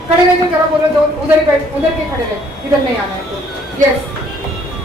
खड़े रहे जो जरा बोलो, दो उधर ही बैठ, उधर के खड़े रहे, इधर नहीं आना है तो। यस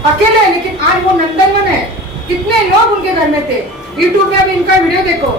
अकेले है लेकिन आज वो नंदनवन है। कितने लोग उनके घर में थे। यूट्यूब में अभी इनका वीडियो देखो,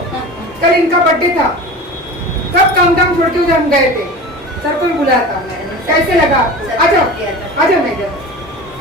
कल इनका बर्थडे था, कब काउंटडाउन छोड़ के उधर हम गए थे, सर को भी बुलाया था। कैसे लगा? आ जाओ आ जाओ मैं इधर।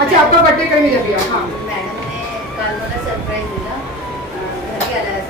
अच्छा आपका बर्थडे कहीं जब दिया? हाँ मॅडम ने काल मला सरप्राईज दिला,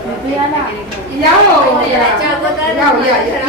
घरी आला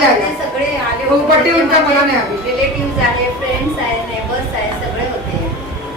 असं सगळे आले हो, बर्थडे उनका मला नाही आली। रिलेटिव्ह आहे, फ्रेंड्स आहे, नेबर्स आहे, सगळे होते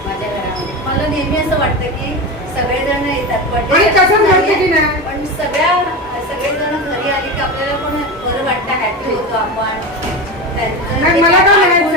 माझ्या घरामध्ये। मला नेहमी असं वाटतं की सगळेजण येतात आणि कसं घडतं की नाही? पण सगळेजण घरी आले की आपल्याला पण बरं वाटतं, हॅपी होतो आपण। नाही मला काय म्हणायचं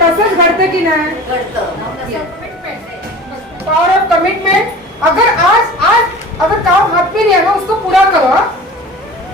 तसंच घडतं की नाही? घडतं Commitment आहे. Power of commitment. अगर आज अगर काम हाथ में नहीं है ना उसको पूरा करो।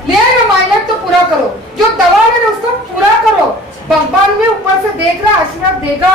ले आए ना माइलेज तो पूरा करो, जो दवा है उसको पूरा करो। भगवान भी ऊपर से देख रहा, आशीर्वाद देगा।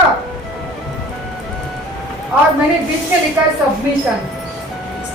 और मैंने बीच में लिखा है सबमिशन।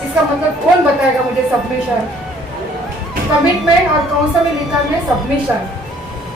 इसका मतलब कौन बताएगा मुझे सबमिशन? कमिटमेंट और कौन सा में लिखा है सबमिशन।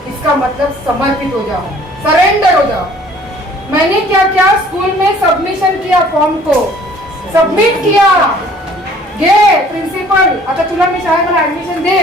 इसका मतलब समर्पित हो जाओ, सरेंडर हो जाओ। मैंने क्या क्या स्कूल में सबमिशन किया, फॉर्म को सबमिट किया, घे प्रिन्सिपल आता तुला मी शाळेत मला ऍडमिशन दे,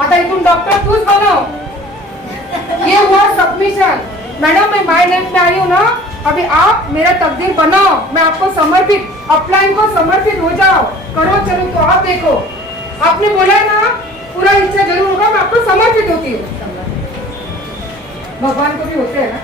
आता इथून डॉक्टर तूच बनव। ये हुआ सबमिशन। मैडम मैं माय नेम में आई हूँ ना, अभी आप मेरा तकदीर बनाओ, मैं आपको समर्पित, अपलाइन को समर्पित हो जाओ, करो चलो। तो आप देखो, आपने बोला है ना पूरा इच्छा जरूर होगा, मैं आपको समर्पित होती हूँ। भगवान को भी होते हैं ना,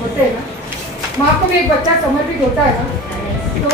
होते हैं ना। माँ को भी एक बच्चा समर्पित होता है ना, तो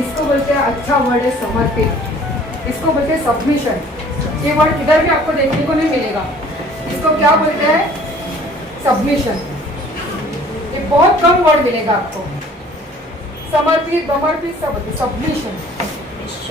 इसको बोलते हैं, अच्छा वर्ड है समर्पित, इसको बोलते हैं सबमिशन। ये वर्ड इधर भी आपको देखने को नहीं मिलेगा। इसको क्या बोलते हैं? सबमिशन। ये बहुत कम वर्ड मिलेगा आपको। समर्पित, समर्पित, सबमिशन।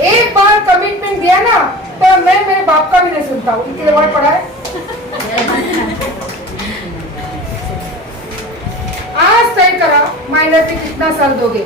एक बार कमिटमेंट दिया ना तो मैं मेरे बाप का भी नहीं सुनता हूँ। इनके लिए वर्ड पढ़ा है। आज तय करा मायनर पे कितना साल दोगे,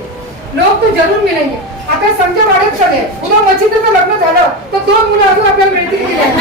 लोक तो जरूर मिळेंगे। आता संख्या वाढत चालेल, उद्या मच्छीचं लग्न झालं तर 2 मुलं अजून आपल्याला मिळतील की नाही?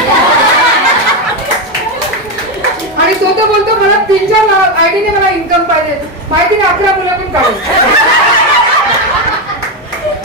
आणि तो तर बोलतो मला 3-4 आयडीने मला इन्कम पाहिजे, माहिती नाही 11 मुलं पण काढेल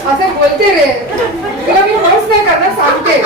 असं बोलते रे। तुला मी फोर्स नाही करणार, सांगते।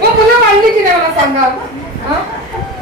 मग मुलं वाढली की नाही मला सांगा?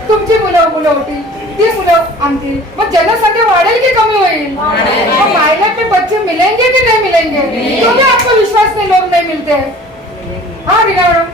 तुमची मुलं होती, ती मुलं आणतील, मग जनसंख्या वाढेल की कमी होईल? माइलेज में बच्चे मिलेंगे कि नहीं मिलेंगे? तो भी आपको विश्वास नहीं, लोग नहीं मिलते हैं। हाँ रीना मैडम,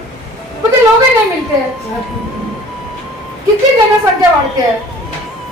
मुझे लोग ही नहीं मिलते हैं। किती जनसंख्या वाढते आहे?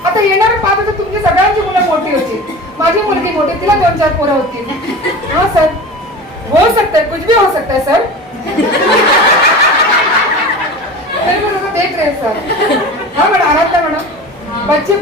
आता येणार 5 वर्षात तुमची सगळ्यांची मुलं मोठी होती, माझी मुलगी मोठी, तिला 2-4 पोरं होती। हाँ सर, हो सकता है, कुछ भी हो सकता है सर। देख रहे सर। हाँ मैडम, आराधना मैडम, बच्चे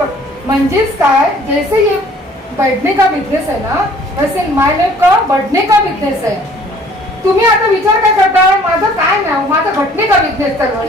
मंजिस काय, जैसे ये बैठने का बिजनेस है ना, वैसे माय लाईफ का बढ़ने का बिजनेस है। तुम्ही आता विचार काय करताय, माझं काय नाही, माझा घटने का बिजनेस चालू आहे।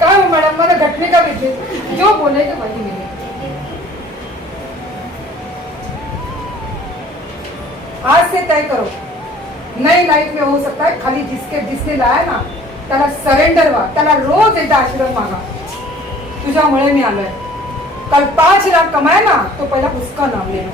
काय हो मैडम, माझा घटने का बिजनेस, जो बोले तो वही मिले। आज से तय करो, नई लाइफ में हो सकता है, खाली जिसने लाया ना त्याला सरेंडर व्हा, त्याला रोज एकदा आशीर्वाद मागा, तुझ्यामुळे मी आलोय। कल 5 लाख कमाए ना तो पहला उसका नाम लेना,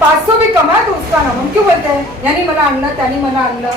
500 भी कमाए तो उसका नाम। हम क्यों बोलते हैं यानी मला आणलं, त्याने मला आणलं,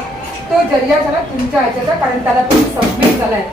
तो जरिया झाला तुमच्या ह्याच्याचा, कारण त्याला तुम्ही सबमिट झालाय,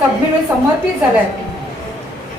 सबमिट म्हणजे समर्पित झालाय।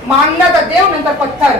मानला तर देव, नंतर पत्थर।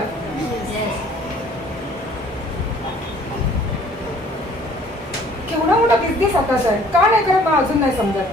केवढा मोठा बिझनेस हातात आहे, का नाही करत मला अजून नाही समजत।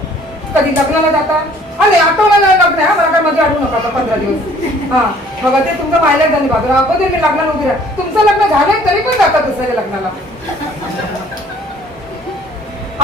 कधी लग्नाला जाता, अरे आठवड्याला लग्न आहे, मला काय मध्ये अडवू नका आता 15 दिवस। हा बघा, ते तुमचं मायला झाली बाजूला, अगोदर मी लग्नाला उभी राहा, तुमचं लग्न झालंय तरी पण जाता दुसऱ्या लग्नाला।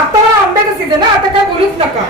आता आंब्याचं सीझन आहे, आता काय बोलूच नका,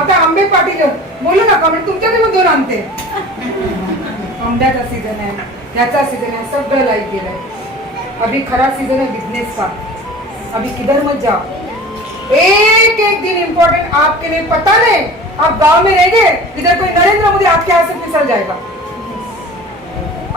आता आंबे पाटील बोलू नका, म्हणजे तुमच्याकडे पण 2 आणते। आंब्याचा सीझन आहे, याचा सीझन आहे, सगळं लाईफ गेलंय। अभी खरा सीजन है बिजनेस का, अभी किधर मत जाओ। एक एक दिन इम्पोर्टेंट आपके लिए, पता नहीं आप गांव में रहेंगे, इधर कोई नरेंद्र मोदी आपके हाथ से फिसल जाएगा।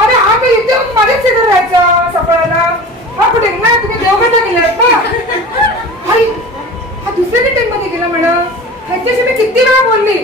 अरे आप इथे माझ्याच इथे राहायचं सफळाला, हा कुठे नाही, तुम्ही देवगडला गेलात ना? हा दुसऱ्या टाइम मध्ये गेला मॅडम, ह्याच्याशी मी किती वेळा बोलली।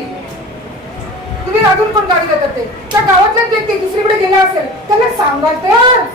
तुम्ही अजून पण गाडी जातात, ते त्या गावातल्याच व्यक्ती दुसरीकडे गेला असेल त्याला सांगा तर,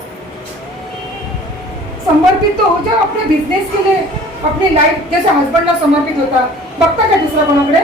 समर्पित तो हो जाओ अपने बिजनेस के लिए, अपनी लाइफ। जैसे हस्बैंडला समर्पित होता, बघता का दुसरा कोणाकडे?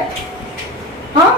हाँ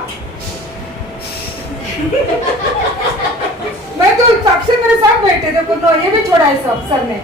मैं तो साक्षी मेरे साथ बैठे थे, पूर्ण ये भी छोड़ा है सब सर ने।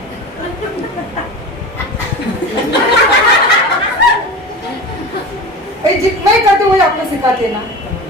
मैं करते वही आपको सिखाते ना,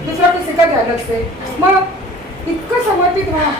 दूसरा को सिखाते अलग से। मग इतकं समर्पित व्हा।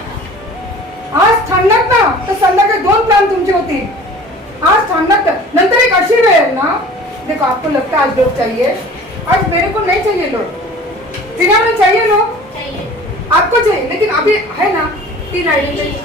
आज थांबलात ना तर संध्याकाळी 2 प्लान तुमचे होतील। आज थांबलात तर नंतर एक अशी वेळ ना, देखो आपको लगता है आज लोग चाहिए, आज मेरे को नहीं चाहिए लोग, जिन्हें चाहिए लोग आपको चाहिए, लेकिन अभी है ना 3 आइटम चाहिए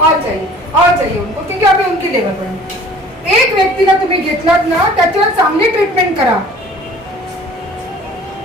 और चाहिए उनको, क्योंकि अभी उनकी लेवल पर एक व्यक्तीला तुम्ही घेतलात ना त्याच्यावर चांगली ट्रीटमेंट करा,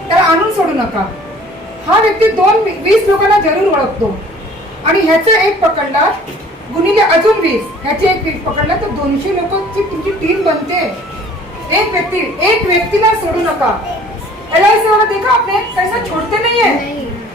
त्याला आणून सोडू नका. हा व्यक्ती 20 लोकांना जरूर ओळखतो आणि ह्याचं एक पकडला गुणिले अजून 20, ह्याचे एक पकडला तर 200 लोकांची तुमची टीम बनते. एक व्यक्तीला सोडू नका. LIC वाला देखा आपने कैसा छोड़ते नहीं है,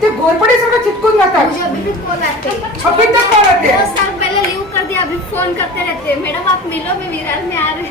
ते घोरपड़े सगळं चिपकून जातात. मुझे अभी भी कॉल आते हैं, अभी तक कॉल आते 2 हैं. साल पहले लीव कर दिया, अभी फोन करते रहते हैं, मैडम आप मिलो, मैं विरार में आ रहे.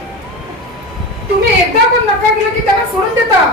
तुम्ही एकदा पण नकार दिला की त्याला सोडून देता.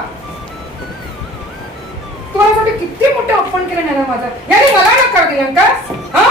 तुम्हाला किती मोठे अपमान केलं नाही ना माझा, याने मला नकार दिला का? हा,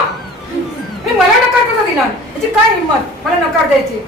मी मला नकार कसा दिला, याची काय हिंमत मला नकार द्यायची,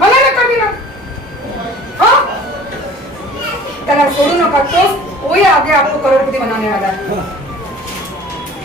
मला नकार दिला. हा, त्याला सोडू नका, तो वही आगे आपको करोड़पति बनाने वाला है.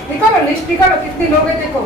निकालो लिस्ट, निकालो कितने लोग हैं देखो.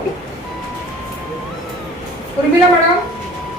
उर्मिला मैडम,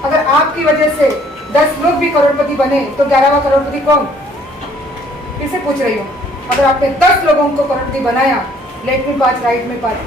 अगर आपकी वजह से 10 लोग भी करोड़पति बने तो 11वां करोड़पति कौन? फिर से पूछ रही हूँ, अगर आपने 10 लोगों को करोड़पति बनाया, लेफ्ट में 5 राइट में 5,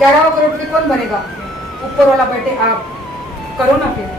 11वां करोड़पति कौन बनेगा? ऊपर वाला बैठे आप. करो ना फिर.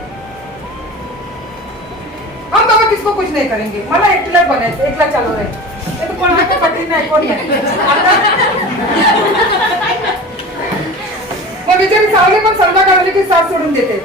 हम बाबा किसको कुछ नहीं करेंगे, मला एकला बनायचं, एकला चालू राहील. ते तो कोण आहे कठीण नाही, कोण नाही. मग बिचारी सावली पण संध्याकाळ झाली की साथ सोडून देते.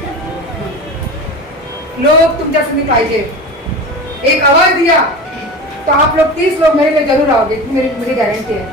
लोग तुमच्यासाठी पाहिजे. एक आवाज दिया तो आप लोग 30 लोग मेरे लिए जरूर आओगे, मेरी गारंटी है.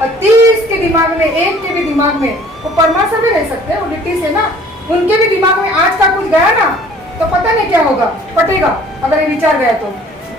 और 30 के दिमाग में, एक के भी दिमाग में, वो परमा से भी रह सकते हैं, वो लिट्टी से ना, उनके भी दिमाग में आज का कुछ गया ना तो पता नहीं क्या होगा, पटेगा अगर ये विचार गया तो.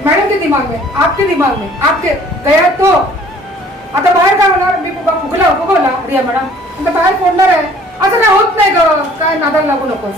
मॅडम के दिमाग में, आपके दिमाग में, आपके गया तो आता बाहेर काय होणार? मी फुगवला रिया मॅडम, आता बाहेर फोडणार आहे. असं काय होत नाही ग, काय नादाला लागू नकोस.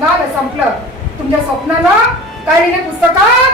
झालं, संपलं. तुमच्या स्वप्नाला काय लिहिले पुस्तकात,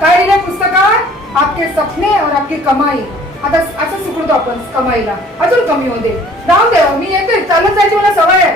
काय लिहिले पुस्तकात? आपके सपने और आपकी कमाई. आता असं सुकळतो आपण कमाईला, अजून कमी होऊ दे. जाऊ दे, मी येते, चालत जायची मला सवय आहे.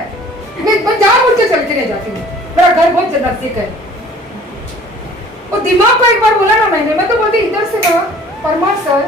मैं जहाँ मुझे चल के नहीं जाती हूँ, मेरा घर बहुत नजदीक है. वो दिमाग को एक बार बोला ना मैंने, मैं तो बोलती इधर से ना परमार सर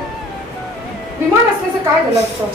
विमान असले से काय झालं असतं.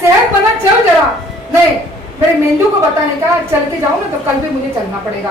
सेहत बना चल जरा. नहीं, मेरे मेंदू को बताने का चल के जाऊँ ना तो कल भी मुझे चलना पड़ेगा.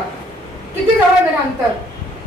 कितनी जगह है मेरा अंतर.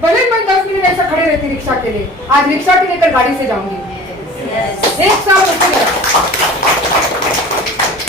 भले मैं 10 मिनट ऐसा खड़े रहती रिक्शा के लिए, आज रिक्शा के लिए कल गाड़ी से जाऊंगी. 1 साल हो गया.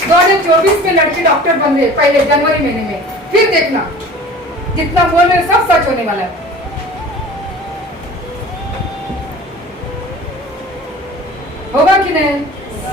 2024 में लड़की डॉक्टर बन रही है, पहले जनवरी महीने में. फिर देखना जितना बोल रहे सब सच होने वाला है. होगा कि नहीं?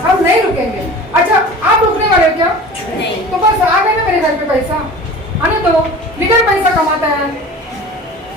हम नहीं रुकेंगे. अच्छा, आप रुकने वाले क्या? नहीं. तो बस आ गए ना मेरे घर पे पैसा, आने दो. लीडर पैसा कमाता है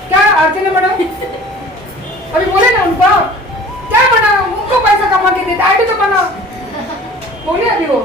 क्या? अर्चना मैडम अभी बोले ना उनको, क्या बना, उनको पैसा कमा के देता, आईडी तो बना, बोले अभी वो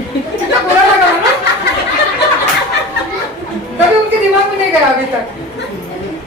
कितना बुरा लगा ना. कभी उनके दिमाग में नहीं गया अभी तक.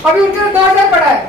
अभी उनके 2000 पड़ा है,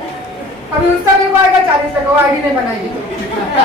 अभी उसका मेरे को आएगा 40 टका. वो आईडी नहीं बनाएगी तो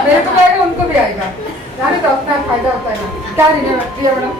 मेरे को आएगा, उनको भी आएगा. जाने तो अपना फायदा होता है ना. क्या रिया मैडम,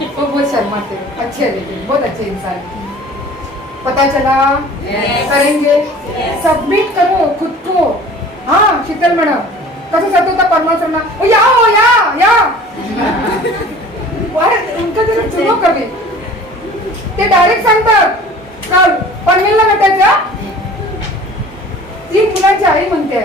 वो बहुत शर्माते, अच्छे है लेकिन बहुत अच्छे इंसान. पता चला? करेंगे. सबमिट करो खुद को. हाँ शीतल मैडम, कसं जात होता परमासरना, ओ या उनका जरा सुनो कभी. ते डायरेक्ट सांगतात काल पनवेलला भेटायच्या. 3 मुलांची आई म्हणते,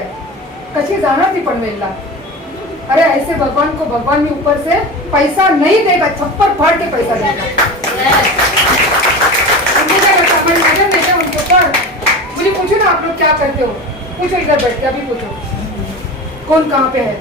कशी जाणार ती पनवेलला. अरे ऐसे भगवान को भगवान भी ऊपर से पैसा नहीं देगा, छप्पर फाड़ के पैसा देगा. उनको पर मुझे पूछो ना, आप लोग क्या करते हो, पूछो इधर बैठ के, अभी पूछो कौन कहाँ पे है.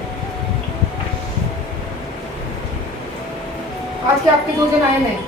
आज के आपके 2 जन आए नहीं.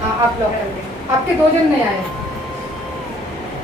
हाँ आप लोग, आपके 2 जन नहीं आए,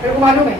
मेरे को मालूम है.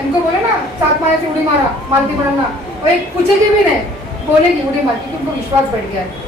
इनको बोले ना 7 माया से उड़ी मारा, मालती बनना. और एक पूछेगी भी नहीं, बोलेगी उड़ी मार, क्योंकि उनको विश्वास बढ़ गया है.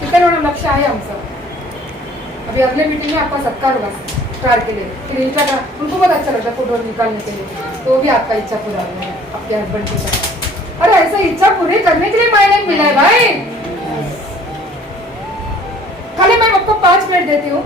कितना बड़ा लक्ष्य है हम सब. अभी अगले मीटिंग में आपका सत्कार होगा स्टार के लिए. फिर इंस्टाग्राम, उनको बहुत अच्छा लगता है फोटो निकालने के लिए, तो भी आपका इच्छा पूरा होगा आपके हस्बैंड के साथ. अरे ऐसा इच्छा पूरी करने के लिए मैंने मिला है भाई. खाली मैं आपको 5 मिनट देती हूँ,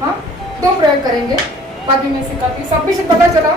हाँ 2 प्रयोग करेंगे, बाद में मैं सिखाती. सबमिशन पता चला,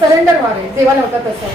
सरेंडर मारे देवाला होता तसं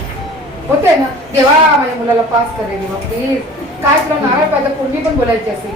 होते ना. देवा माझ्या मुलाला पास कर रे देवा प्लीज. काय तुला नारळ पाहिजे पूर्वी पण बोलायची असेल,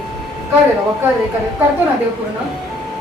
कर रे बाबा कर रे कर रे. करतो ना देव पूर्ण.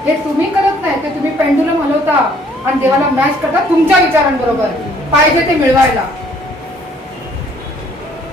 हे तुम्ही करत नाही, ते तुम्ही पेंडुलम हलवता आणि देवाला मॅच करता तुमच्या विचारांबरोबर पाहिजे ते मिळवायला.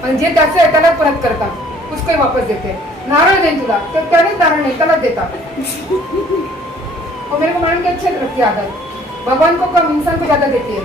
आणि जे त्याचं आहे त्याला परत करता, उसको वापस देते. नारळ देईन तुला तर त्यानेच नारळ नाही त्यालाच देता. और मेरे को मान के अच्छे रखती आदत. भगवान को कम, इंसान को ज्यादा देती है.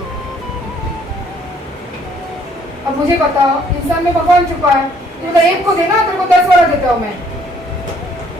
अब मुझे बताओ, इंसान में भगवान छुपा है. तो एक को देना, तेरे को 10 वाला देता हूँ मैं.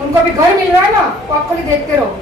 उनको अभी घर मिल रहा है ना, तो आप खाली देखते रहो.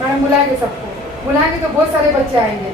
मैडम बुलाएंगे सबको, बुलाएंगे तो बहुत सारे बच्चे आएंगे.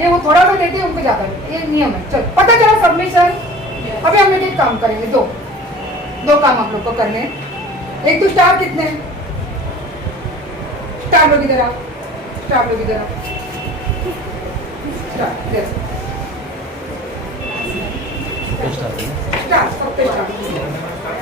ये वो थोड़ा सा देते हैं, उनको ज्यादा, ये नियम है. चल पता चला सबमिशन. अभी हम लोग एक काम करेंगे, दो काम आप लोग को करने. एक तो स्टार कितने हैं? स्टार लोग इधर आओ, स्टार लोग इधर आओ. स्टार यस, स्टार सबके स्टार.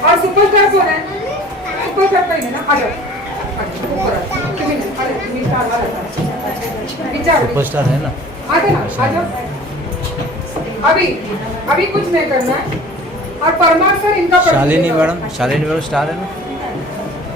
और सुपरस्टार कौन है? सुपरस्टार कहीं ना, आ जाओ. तुम्ही स्टार वाला विचार सुपरस्टार है ना. आते ना, आ जाओ. अभी कुछ नहीं करना है. और परमार सर इनका शालिनी मैडम स्टार है ना.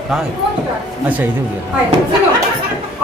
कहाँ है? कौन स्टार? अच्छा इधर गया. आए, सुनो.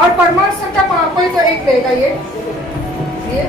और परमार सर का कोई तो एक रहेगा ये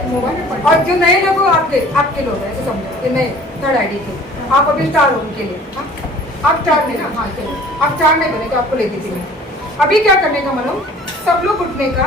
मोबाइल. और जो नए लोग आपके लोग हैं, ऐसे समझो ये नए थर्ड आईडी के, आप अभी स्टार हो उनके लिए. हाँ? आप स्टार में ना, हाँ चलो आप स्टार नहीं बने तो आपको ले दी थी मैं. अभी क्या करने का मानो, सब लोग उठने का.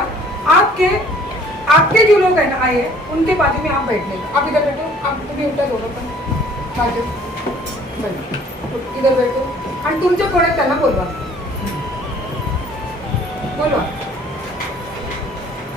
आपके जो लोग हैं ना आए हैं, उनके बाजू में आप बैठने का. आप इधर बैठो, आप तुम्हें उठा दोनों पण बाजू इधर बैठो. आणि तुमचे कोण आहेत त्यांना बोलवा.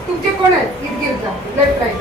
तुमचे कोण आहेत इर्द लेफ्ट राईट.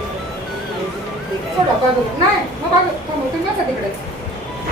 सोडा बाजूला नाही, मग बाजू तुम्ही बसा तिकडे.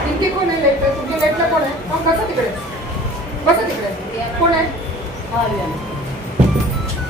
इनके कोण आहे लेफ्ट राईट? तुमच्या लेफ्टला कोण आहे? मग बसा तिकडे, बसा तिकडे. कोण आहे?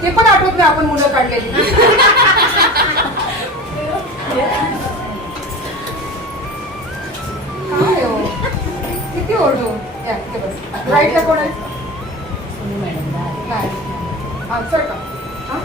ते पण आठवत नाही आपण मुलं काढलेली. काय हो किती ओरडू. या इथे बस. राईटला कोण आहे? नाही. हाँ सर का. हाँ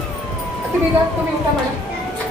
तुम्ही उठा मैडम,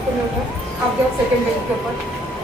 तुम्ही उठा. आप जाओ सेकंड बेंच के ऊपर.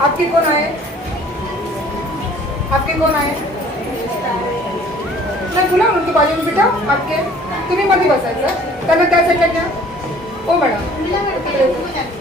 आपके कौन आए? मैं बोला उनके बाजू में बिठाओ. आपके तुम्ही मध्ये बसायचं, त्यांना त्या साईडला घ्या. ओ मैडम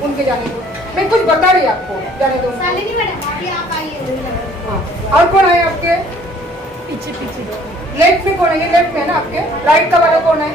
उनके जाने दो. मैं कुछ बता रही आपको, जाने दो. शालिनी मैडम अभी आप आइए. हाँ और कौन है आपके पीछे? लेफ्ट में कौन है? ये लेफ्ट में ना आपके. राइट का वाला कौन है?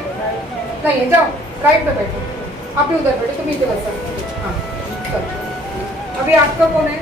नहीं है, जाओ राइट में बैठो. आप उधर बैठो, तुम इधर बस. हाँ चलो. अभी आपका कौन है?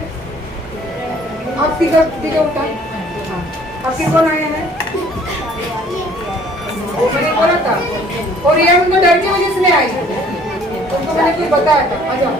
आप सीधे उठा. हाँ आपके कौन आए हैं? वो मैंने बोला था. और ये उनको डर की वजह से नहीं आई, उनको मैंने कुछ बताया था. आ जाओ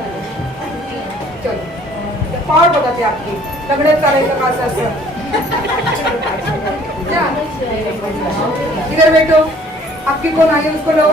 चलो. पावर बताते आपकी लंगड़े चालायचं का असं. इधर बैठो. आपकी कौन आई उसको लो.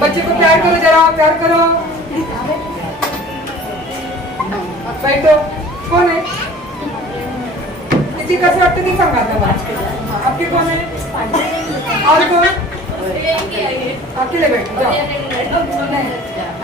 बच्चे को प्यार करो, जरा प्यार करो. बैठो. कौन है? किसी कसं वाटतं ती सांगा आता. आपके कौन है? और कौन? अकेले बैठो.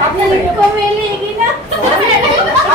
आपने को मिलेगी ना.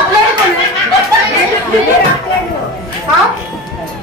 अप्लाई कौन है? आप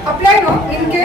अप्लाई नो इनके.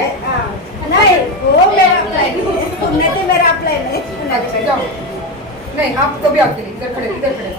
नहीं वो मेरा अप्लाई तुमने तो मेरा अप्लाई नहीं. अच्छा जाओ. नहीं आप कभी आपके लिए इधर खड़े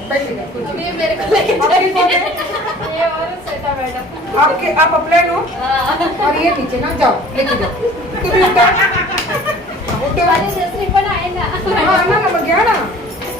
बैठिएगा. अभी मेरे को लेके आपकी कौन है? ये और श्वेता मैडम. आपके आप अप्लाई नो. और ये नीचे ना जाओ, लेके जाओ. तुम्ही उठा. माझी दुसरी पण आहे ना. हाँ ना मग घ्या ना.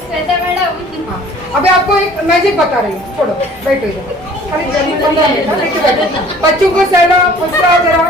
श्वेता मैडम. हाँ अभी आपको एक मैजिक बता रही हूँ. छोड़ो बैठो इधर. खाली 15 मिनट लेके बैठो. बच्चों को सहला फुसलाओ जरा,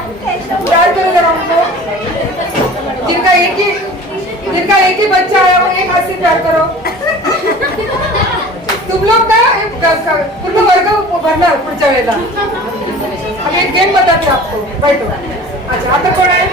प्यार करो जरा उनको. जिनका एक ही बच्चा है वो एक हाथ से प्यार करो. तुम लोग ना पूर्ण वर्ग भरणार पुढच्या वेळेला. अभी एक गेम बताते आपको. बैठो. अच्छा आता कोण आहे?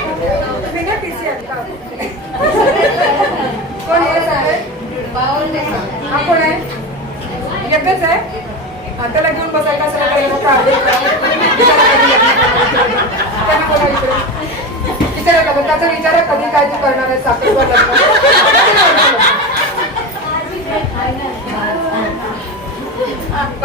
तुम्ही ना टीसी कोण आहे? हा कोण आहे? एकच आहे. हा त्याला घेऊन बसायला असं करायला का? त्यांना बोला विचारा त्याचा विचार कधी काय तू करणार आहे साखर.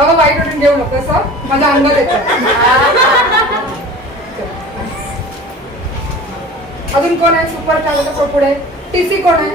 बाबा वाईट वाटून घेऊ नको असं माझ्या अंगात येतं. अजून कोण आहे सुपर स्टार पुढे? टीसी कोण आहे?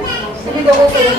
तुम्ही दोघं सोडून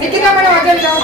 निकिता मैडम आ जाओ.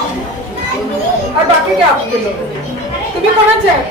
और बाकी क्या आपके लोग? तुम्ही कोणाचे आहे?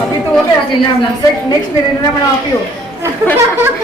अभी तो हो गया कि नेक्स्ट मेरे बना आप ही हो.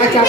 अच्छा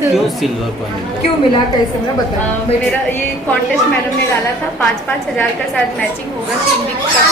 क्यों सिल्वर कॉइन? क्यों मिला, कैसे मिला बताओ. मेरा ये कॉन्टेस्ट मैडम ने डाला था 5-5 हजार का शायद मैचिंग होगा सिंडिक का.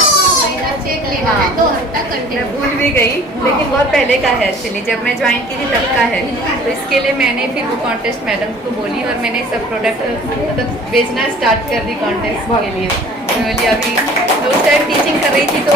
चेक लेना है 2 हफ्ता मैं कंटिन्यू. भूल भी गई लेकिन बहुत पहले का है एक्चुअली, जब मैं ज्वाइन की थी तब का है. तो इसके लिए मैंने फिर वो कॉन्टेस्ट मैडम को बोली और मैंने सब प्रोडक्ट मतलब बेचना स्टार्ट कर दी कॉन्टेस्ट के लिए. मैं बोली अभी तो उस टाइम टीचिंग कर रही थी तो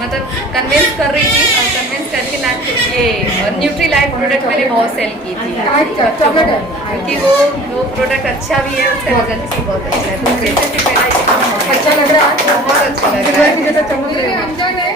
मतलब कन्विंस कर रही थी और कन्विंस करके ना ये न्यूट्री लाइफ प्रोडक्ट मैंने बहुत सेल की थी चॉकलेट है क्योंकि वो प्रोडक्ट अच्छा भी है, उसका रिजल्ट भी बहुत अच्छा है. तो बेचने से पहले ये काम अच्छा लग रहा है. बहुत अच्छा लग रहा है. मेरे अंजन है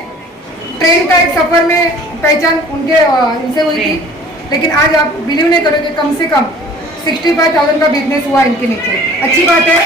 ट्रेन का एक सफर में पहचान उनके इनसे हुई थी, लेकिन आज आप बिलीव नहीं करोगे कम से कम 65,000 का बिजनेस हुआ इनके नीचे. अच्छी बात है,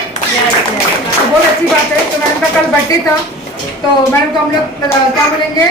तो बहुत अच्छी बात है. तो मैडम का कल बर्थडे था तो मैडम को हम लोग क्या बोलेंगे?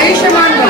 आयुष्मान भव.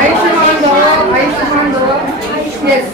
आयुष्मान भव. यस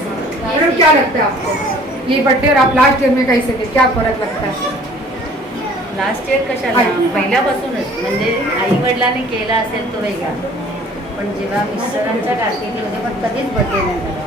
मैडम, क्या लगता है आपको ये बर्थडे और आप लास्ट ईयर में कैसे थे, क्या फरक लगता है? लास्ट इयर कशाला पहिल्यापासूनच म्हणजे आई वडिलांनी केला असेल तो वेगळा, पण जेव्हा मिस्टरांच्या कारकिर्दीमध्ये पण कधीच बर्थडे नाही झाला.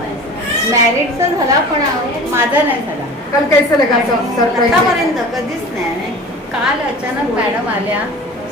मॅरिडचा झाला पण माझा नाही झाला. कल कैसे लगा सरप्राईज? आतापर्यंत कधीच नाही. काल अचानक मॅडम आल्या,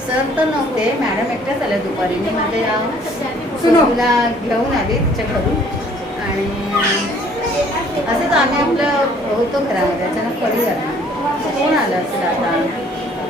सर तर नव्हते, मॅडम एकट्याच आल्या दुपारी. मी माझ्या सुनूला घेऊन आली तिच्या घरून आणि असंच आम्ही आपलं होतो घरामध्ये. अचानक कळी झाला कोण आलं असेल आता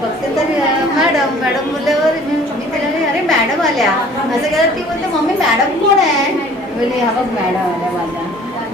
बघते तर मॅडम बोलल्यावर मी तिला अरे मॅडम आल्या असं केलं. ती बोलते मम्मी मॅडम कोण आहे? बोलली हा बघ मॅडम आल्या माझ्या.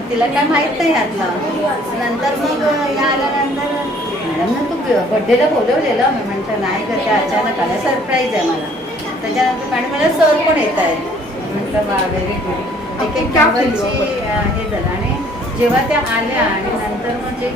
तिला काय माहीत नाही यातलं. नंतर मग या आल्यानंतर मॅडमनं तू बड्डेला बोलवलेलं. मी म्हटलं नाही का त्या अचानक आल्या, सरप्राईज आहे मला. त्याच्यानंतर मॅडम मला सर पण येत आहेत. म्हटलं वा व्हेरी गुड. एक नंबरची हे झालं. आणि जेव्हा त्या आल्या आणि नंतर म्हणजे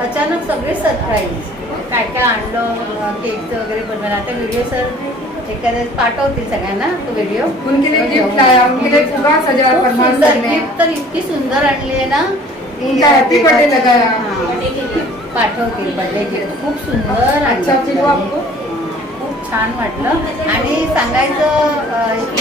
अचानक सगळे सरप्राईज काय काय आणलं केकचं वगैरे बनवायला. आता व्हिडिओ सर एखाद्या पाठवतील सगळ्यांना तो व्हिडिओ. उनके लिए गिफ्ट लाया, उनके लिए फुगा सजाया फरमान सर ने. गिफ्ट तर इतकी सुंदर आणली आहे ना. उनका हैप्पी बर्थडे लगाया. पाठवतील बर्थडे गिफ्ट खूप सुंदर. अच्छा फील हुआ आपको? खूप छान वाटलं. आणि सांगायचं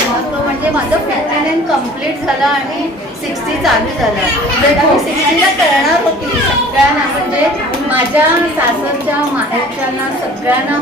महत्त्व म्हणजे माझं 59 कम्प्लीट झालं आणि 60 चालू झालं. मी 60ला करणार होती सगळ्यांना, म्हणजे माझ्या सासरच्या माहेरच्यांना सगळ्यांना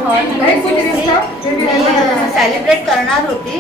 सेलिब्रेट करणार होती.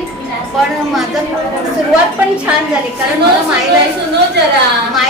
पण माझं सुरुवात पण छान झाली कारण मला माय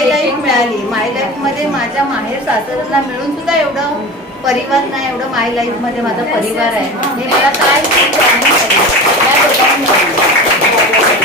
लाईफ मिळाली. माय लाईफमध्ये माझ्या माहेर सासरला मिळून सुद्धा एवढं परिवार नाही, एवढं माय लाईफ मध्ये माझा परिवार आहे. हे मला काय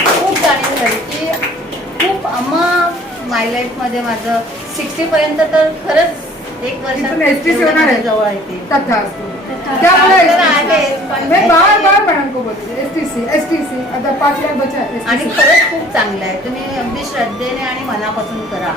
खूप जाणीव झाली की खूप अम्मा माय लाईफ मध्ये माझं 60 पर्यंत तर खरंच एक वर्ष जवळ आहे ते. क्या मैं बार बार मैडम को बोलती एसटीसी आता 5 लाख बचा. आणि खरंच खूप चांगलं आहे. तुम्ही अगदी श्रद्धेने आणि मनापासून करा.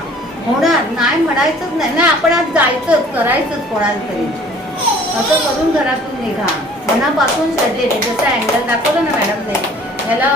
होणार नाही म्हणायचंच नाही ना, आपण आज जायचंच करायचंच कोणाला तरी असं करून घरातून निघा मनापासून श्रद्धेने. जसं अँगल दाखवलं ना मॅडमने, याला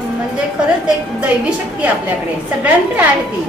म्हणजे खरंच एक दैवी शक्ती आपल्याकडे सगळ्यांकडे आहे ती.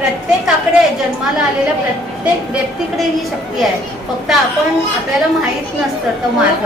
प्रत्येकाकडे जन्माला आलेल्या प्रत्येक व्यक्तीकडे ही शक्ती आहे. फक्त आपल्याला माहीत नसतं तो मार्ग.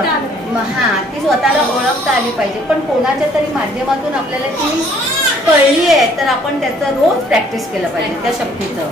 ती स्वतःला ओळखता आली पाहिजे. पण कोणाच्या तरी माध्यमातून आपल्याला ती कळली आहे तर आपण त्याचं रोज प्रॅक्टिस केलं पाहिजे त्या शक्तीचं.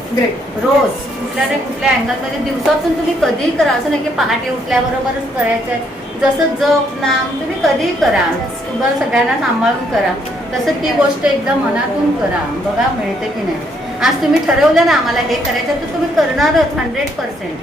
रोज कुठल्या ना कुठल्या अँगलमध्ये दिवसातून तुम्ही कधीही करा. असं नाही की पहाटे उठल्याबरोबरच करायचं आहे. जसं जप नाम तुम्ही कधीही करा. तुम्हाला सगळ्यांना सांभाळून करा. तसं ती गोष्ट एकदा मनातून करा. बघा मिळते की नाही. आज तुम्ही ठरवलं ना आम्हाला हे करायचं तर तुम्ही करणारच 100%.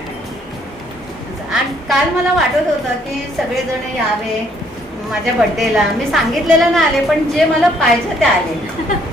आणि काल मला वाटत होतं की सगळेजण यावे माझ्या बड्डेला. मी सांगितलेलं ना आले पण जे मला पाहिजे ते आले.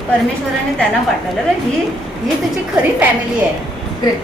परमेश्वराने त्यांना पाठवलं. ही तुझी खरी फॅमिली आहे.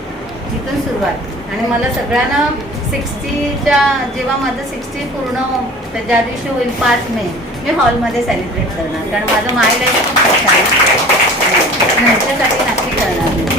तिथून सुरुवात. आणि मला सगळ्यांना 60च्या जेव्हा माझं 60 पूर्ण ज्या दिवशी होईल 5 मे मी हॉलमध्ये सेलिब्रेट करणार. कारण माझं माय लाईफ खूप छान आहे. ह्यांच्यासाठी नक्की करणार.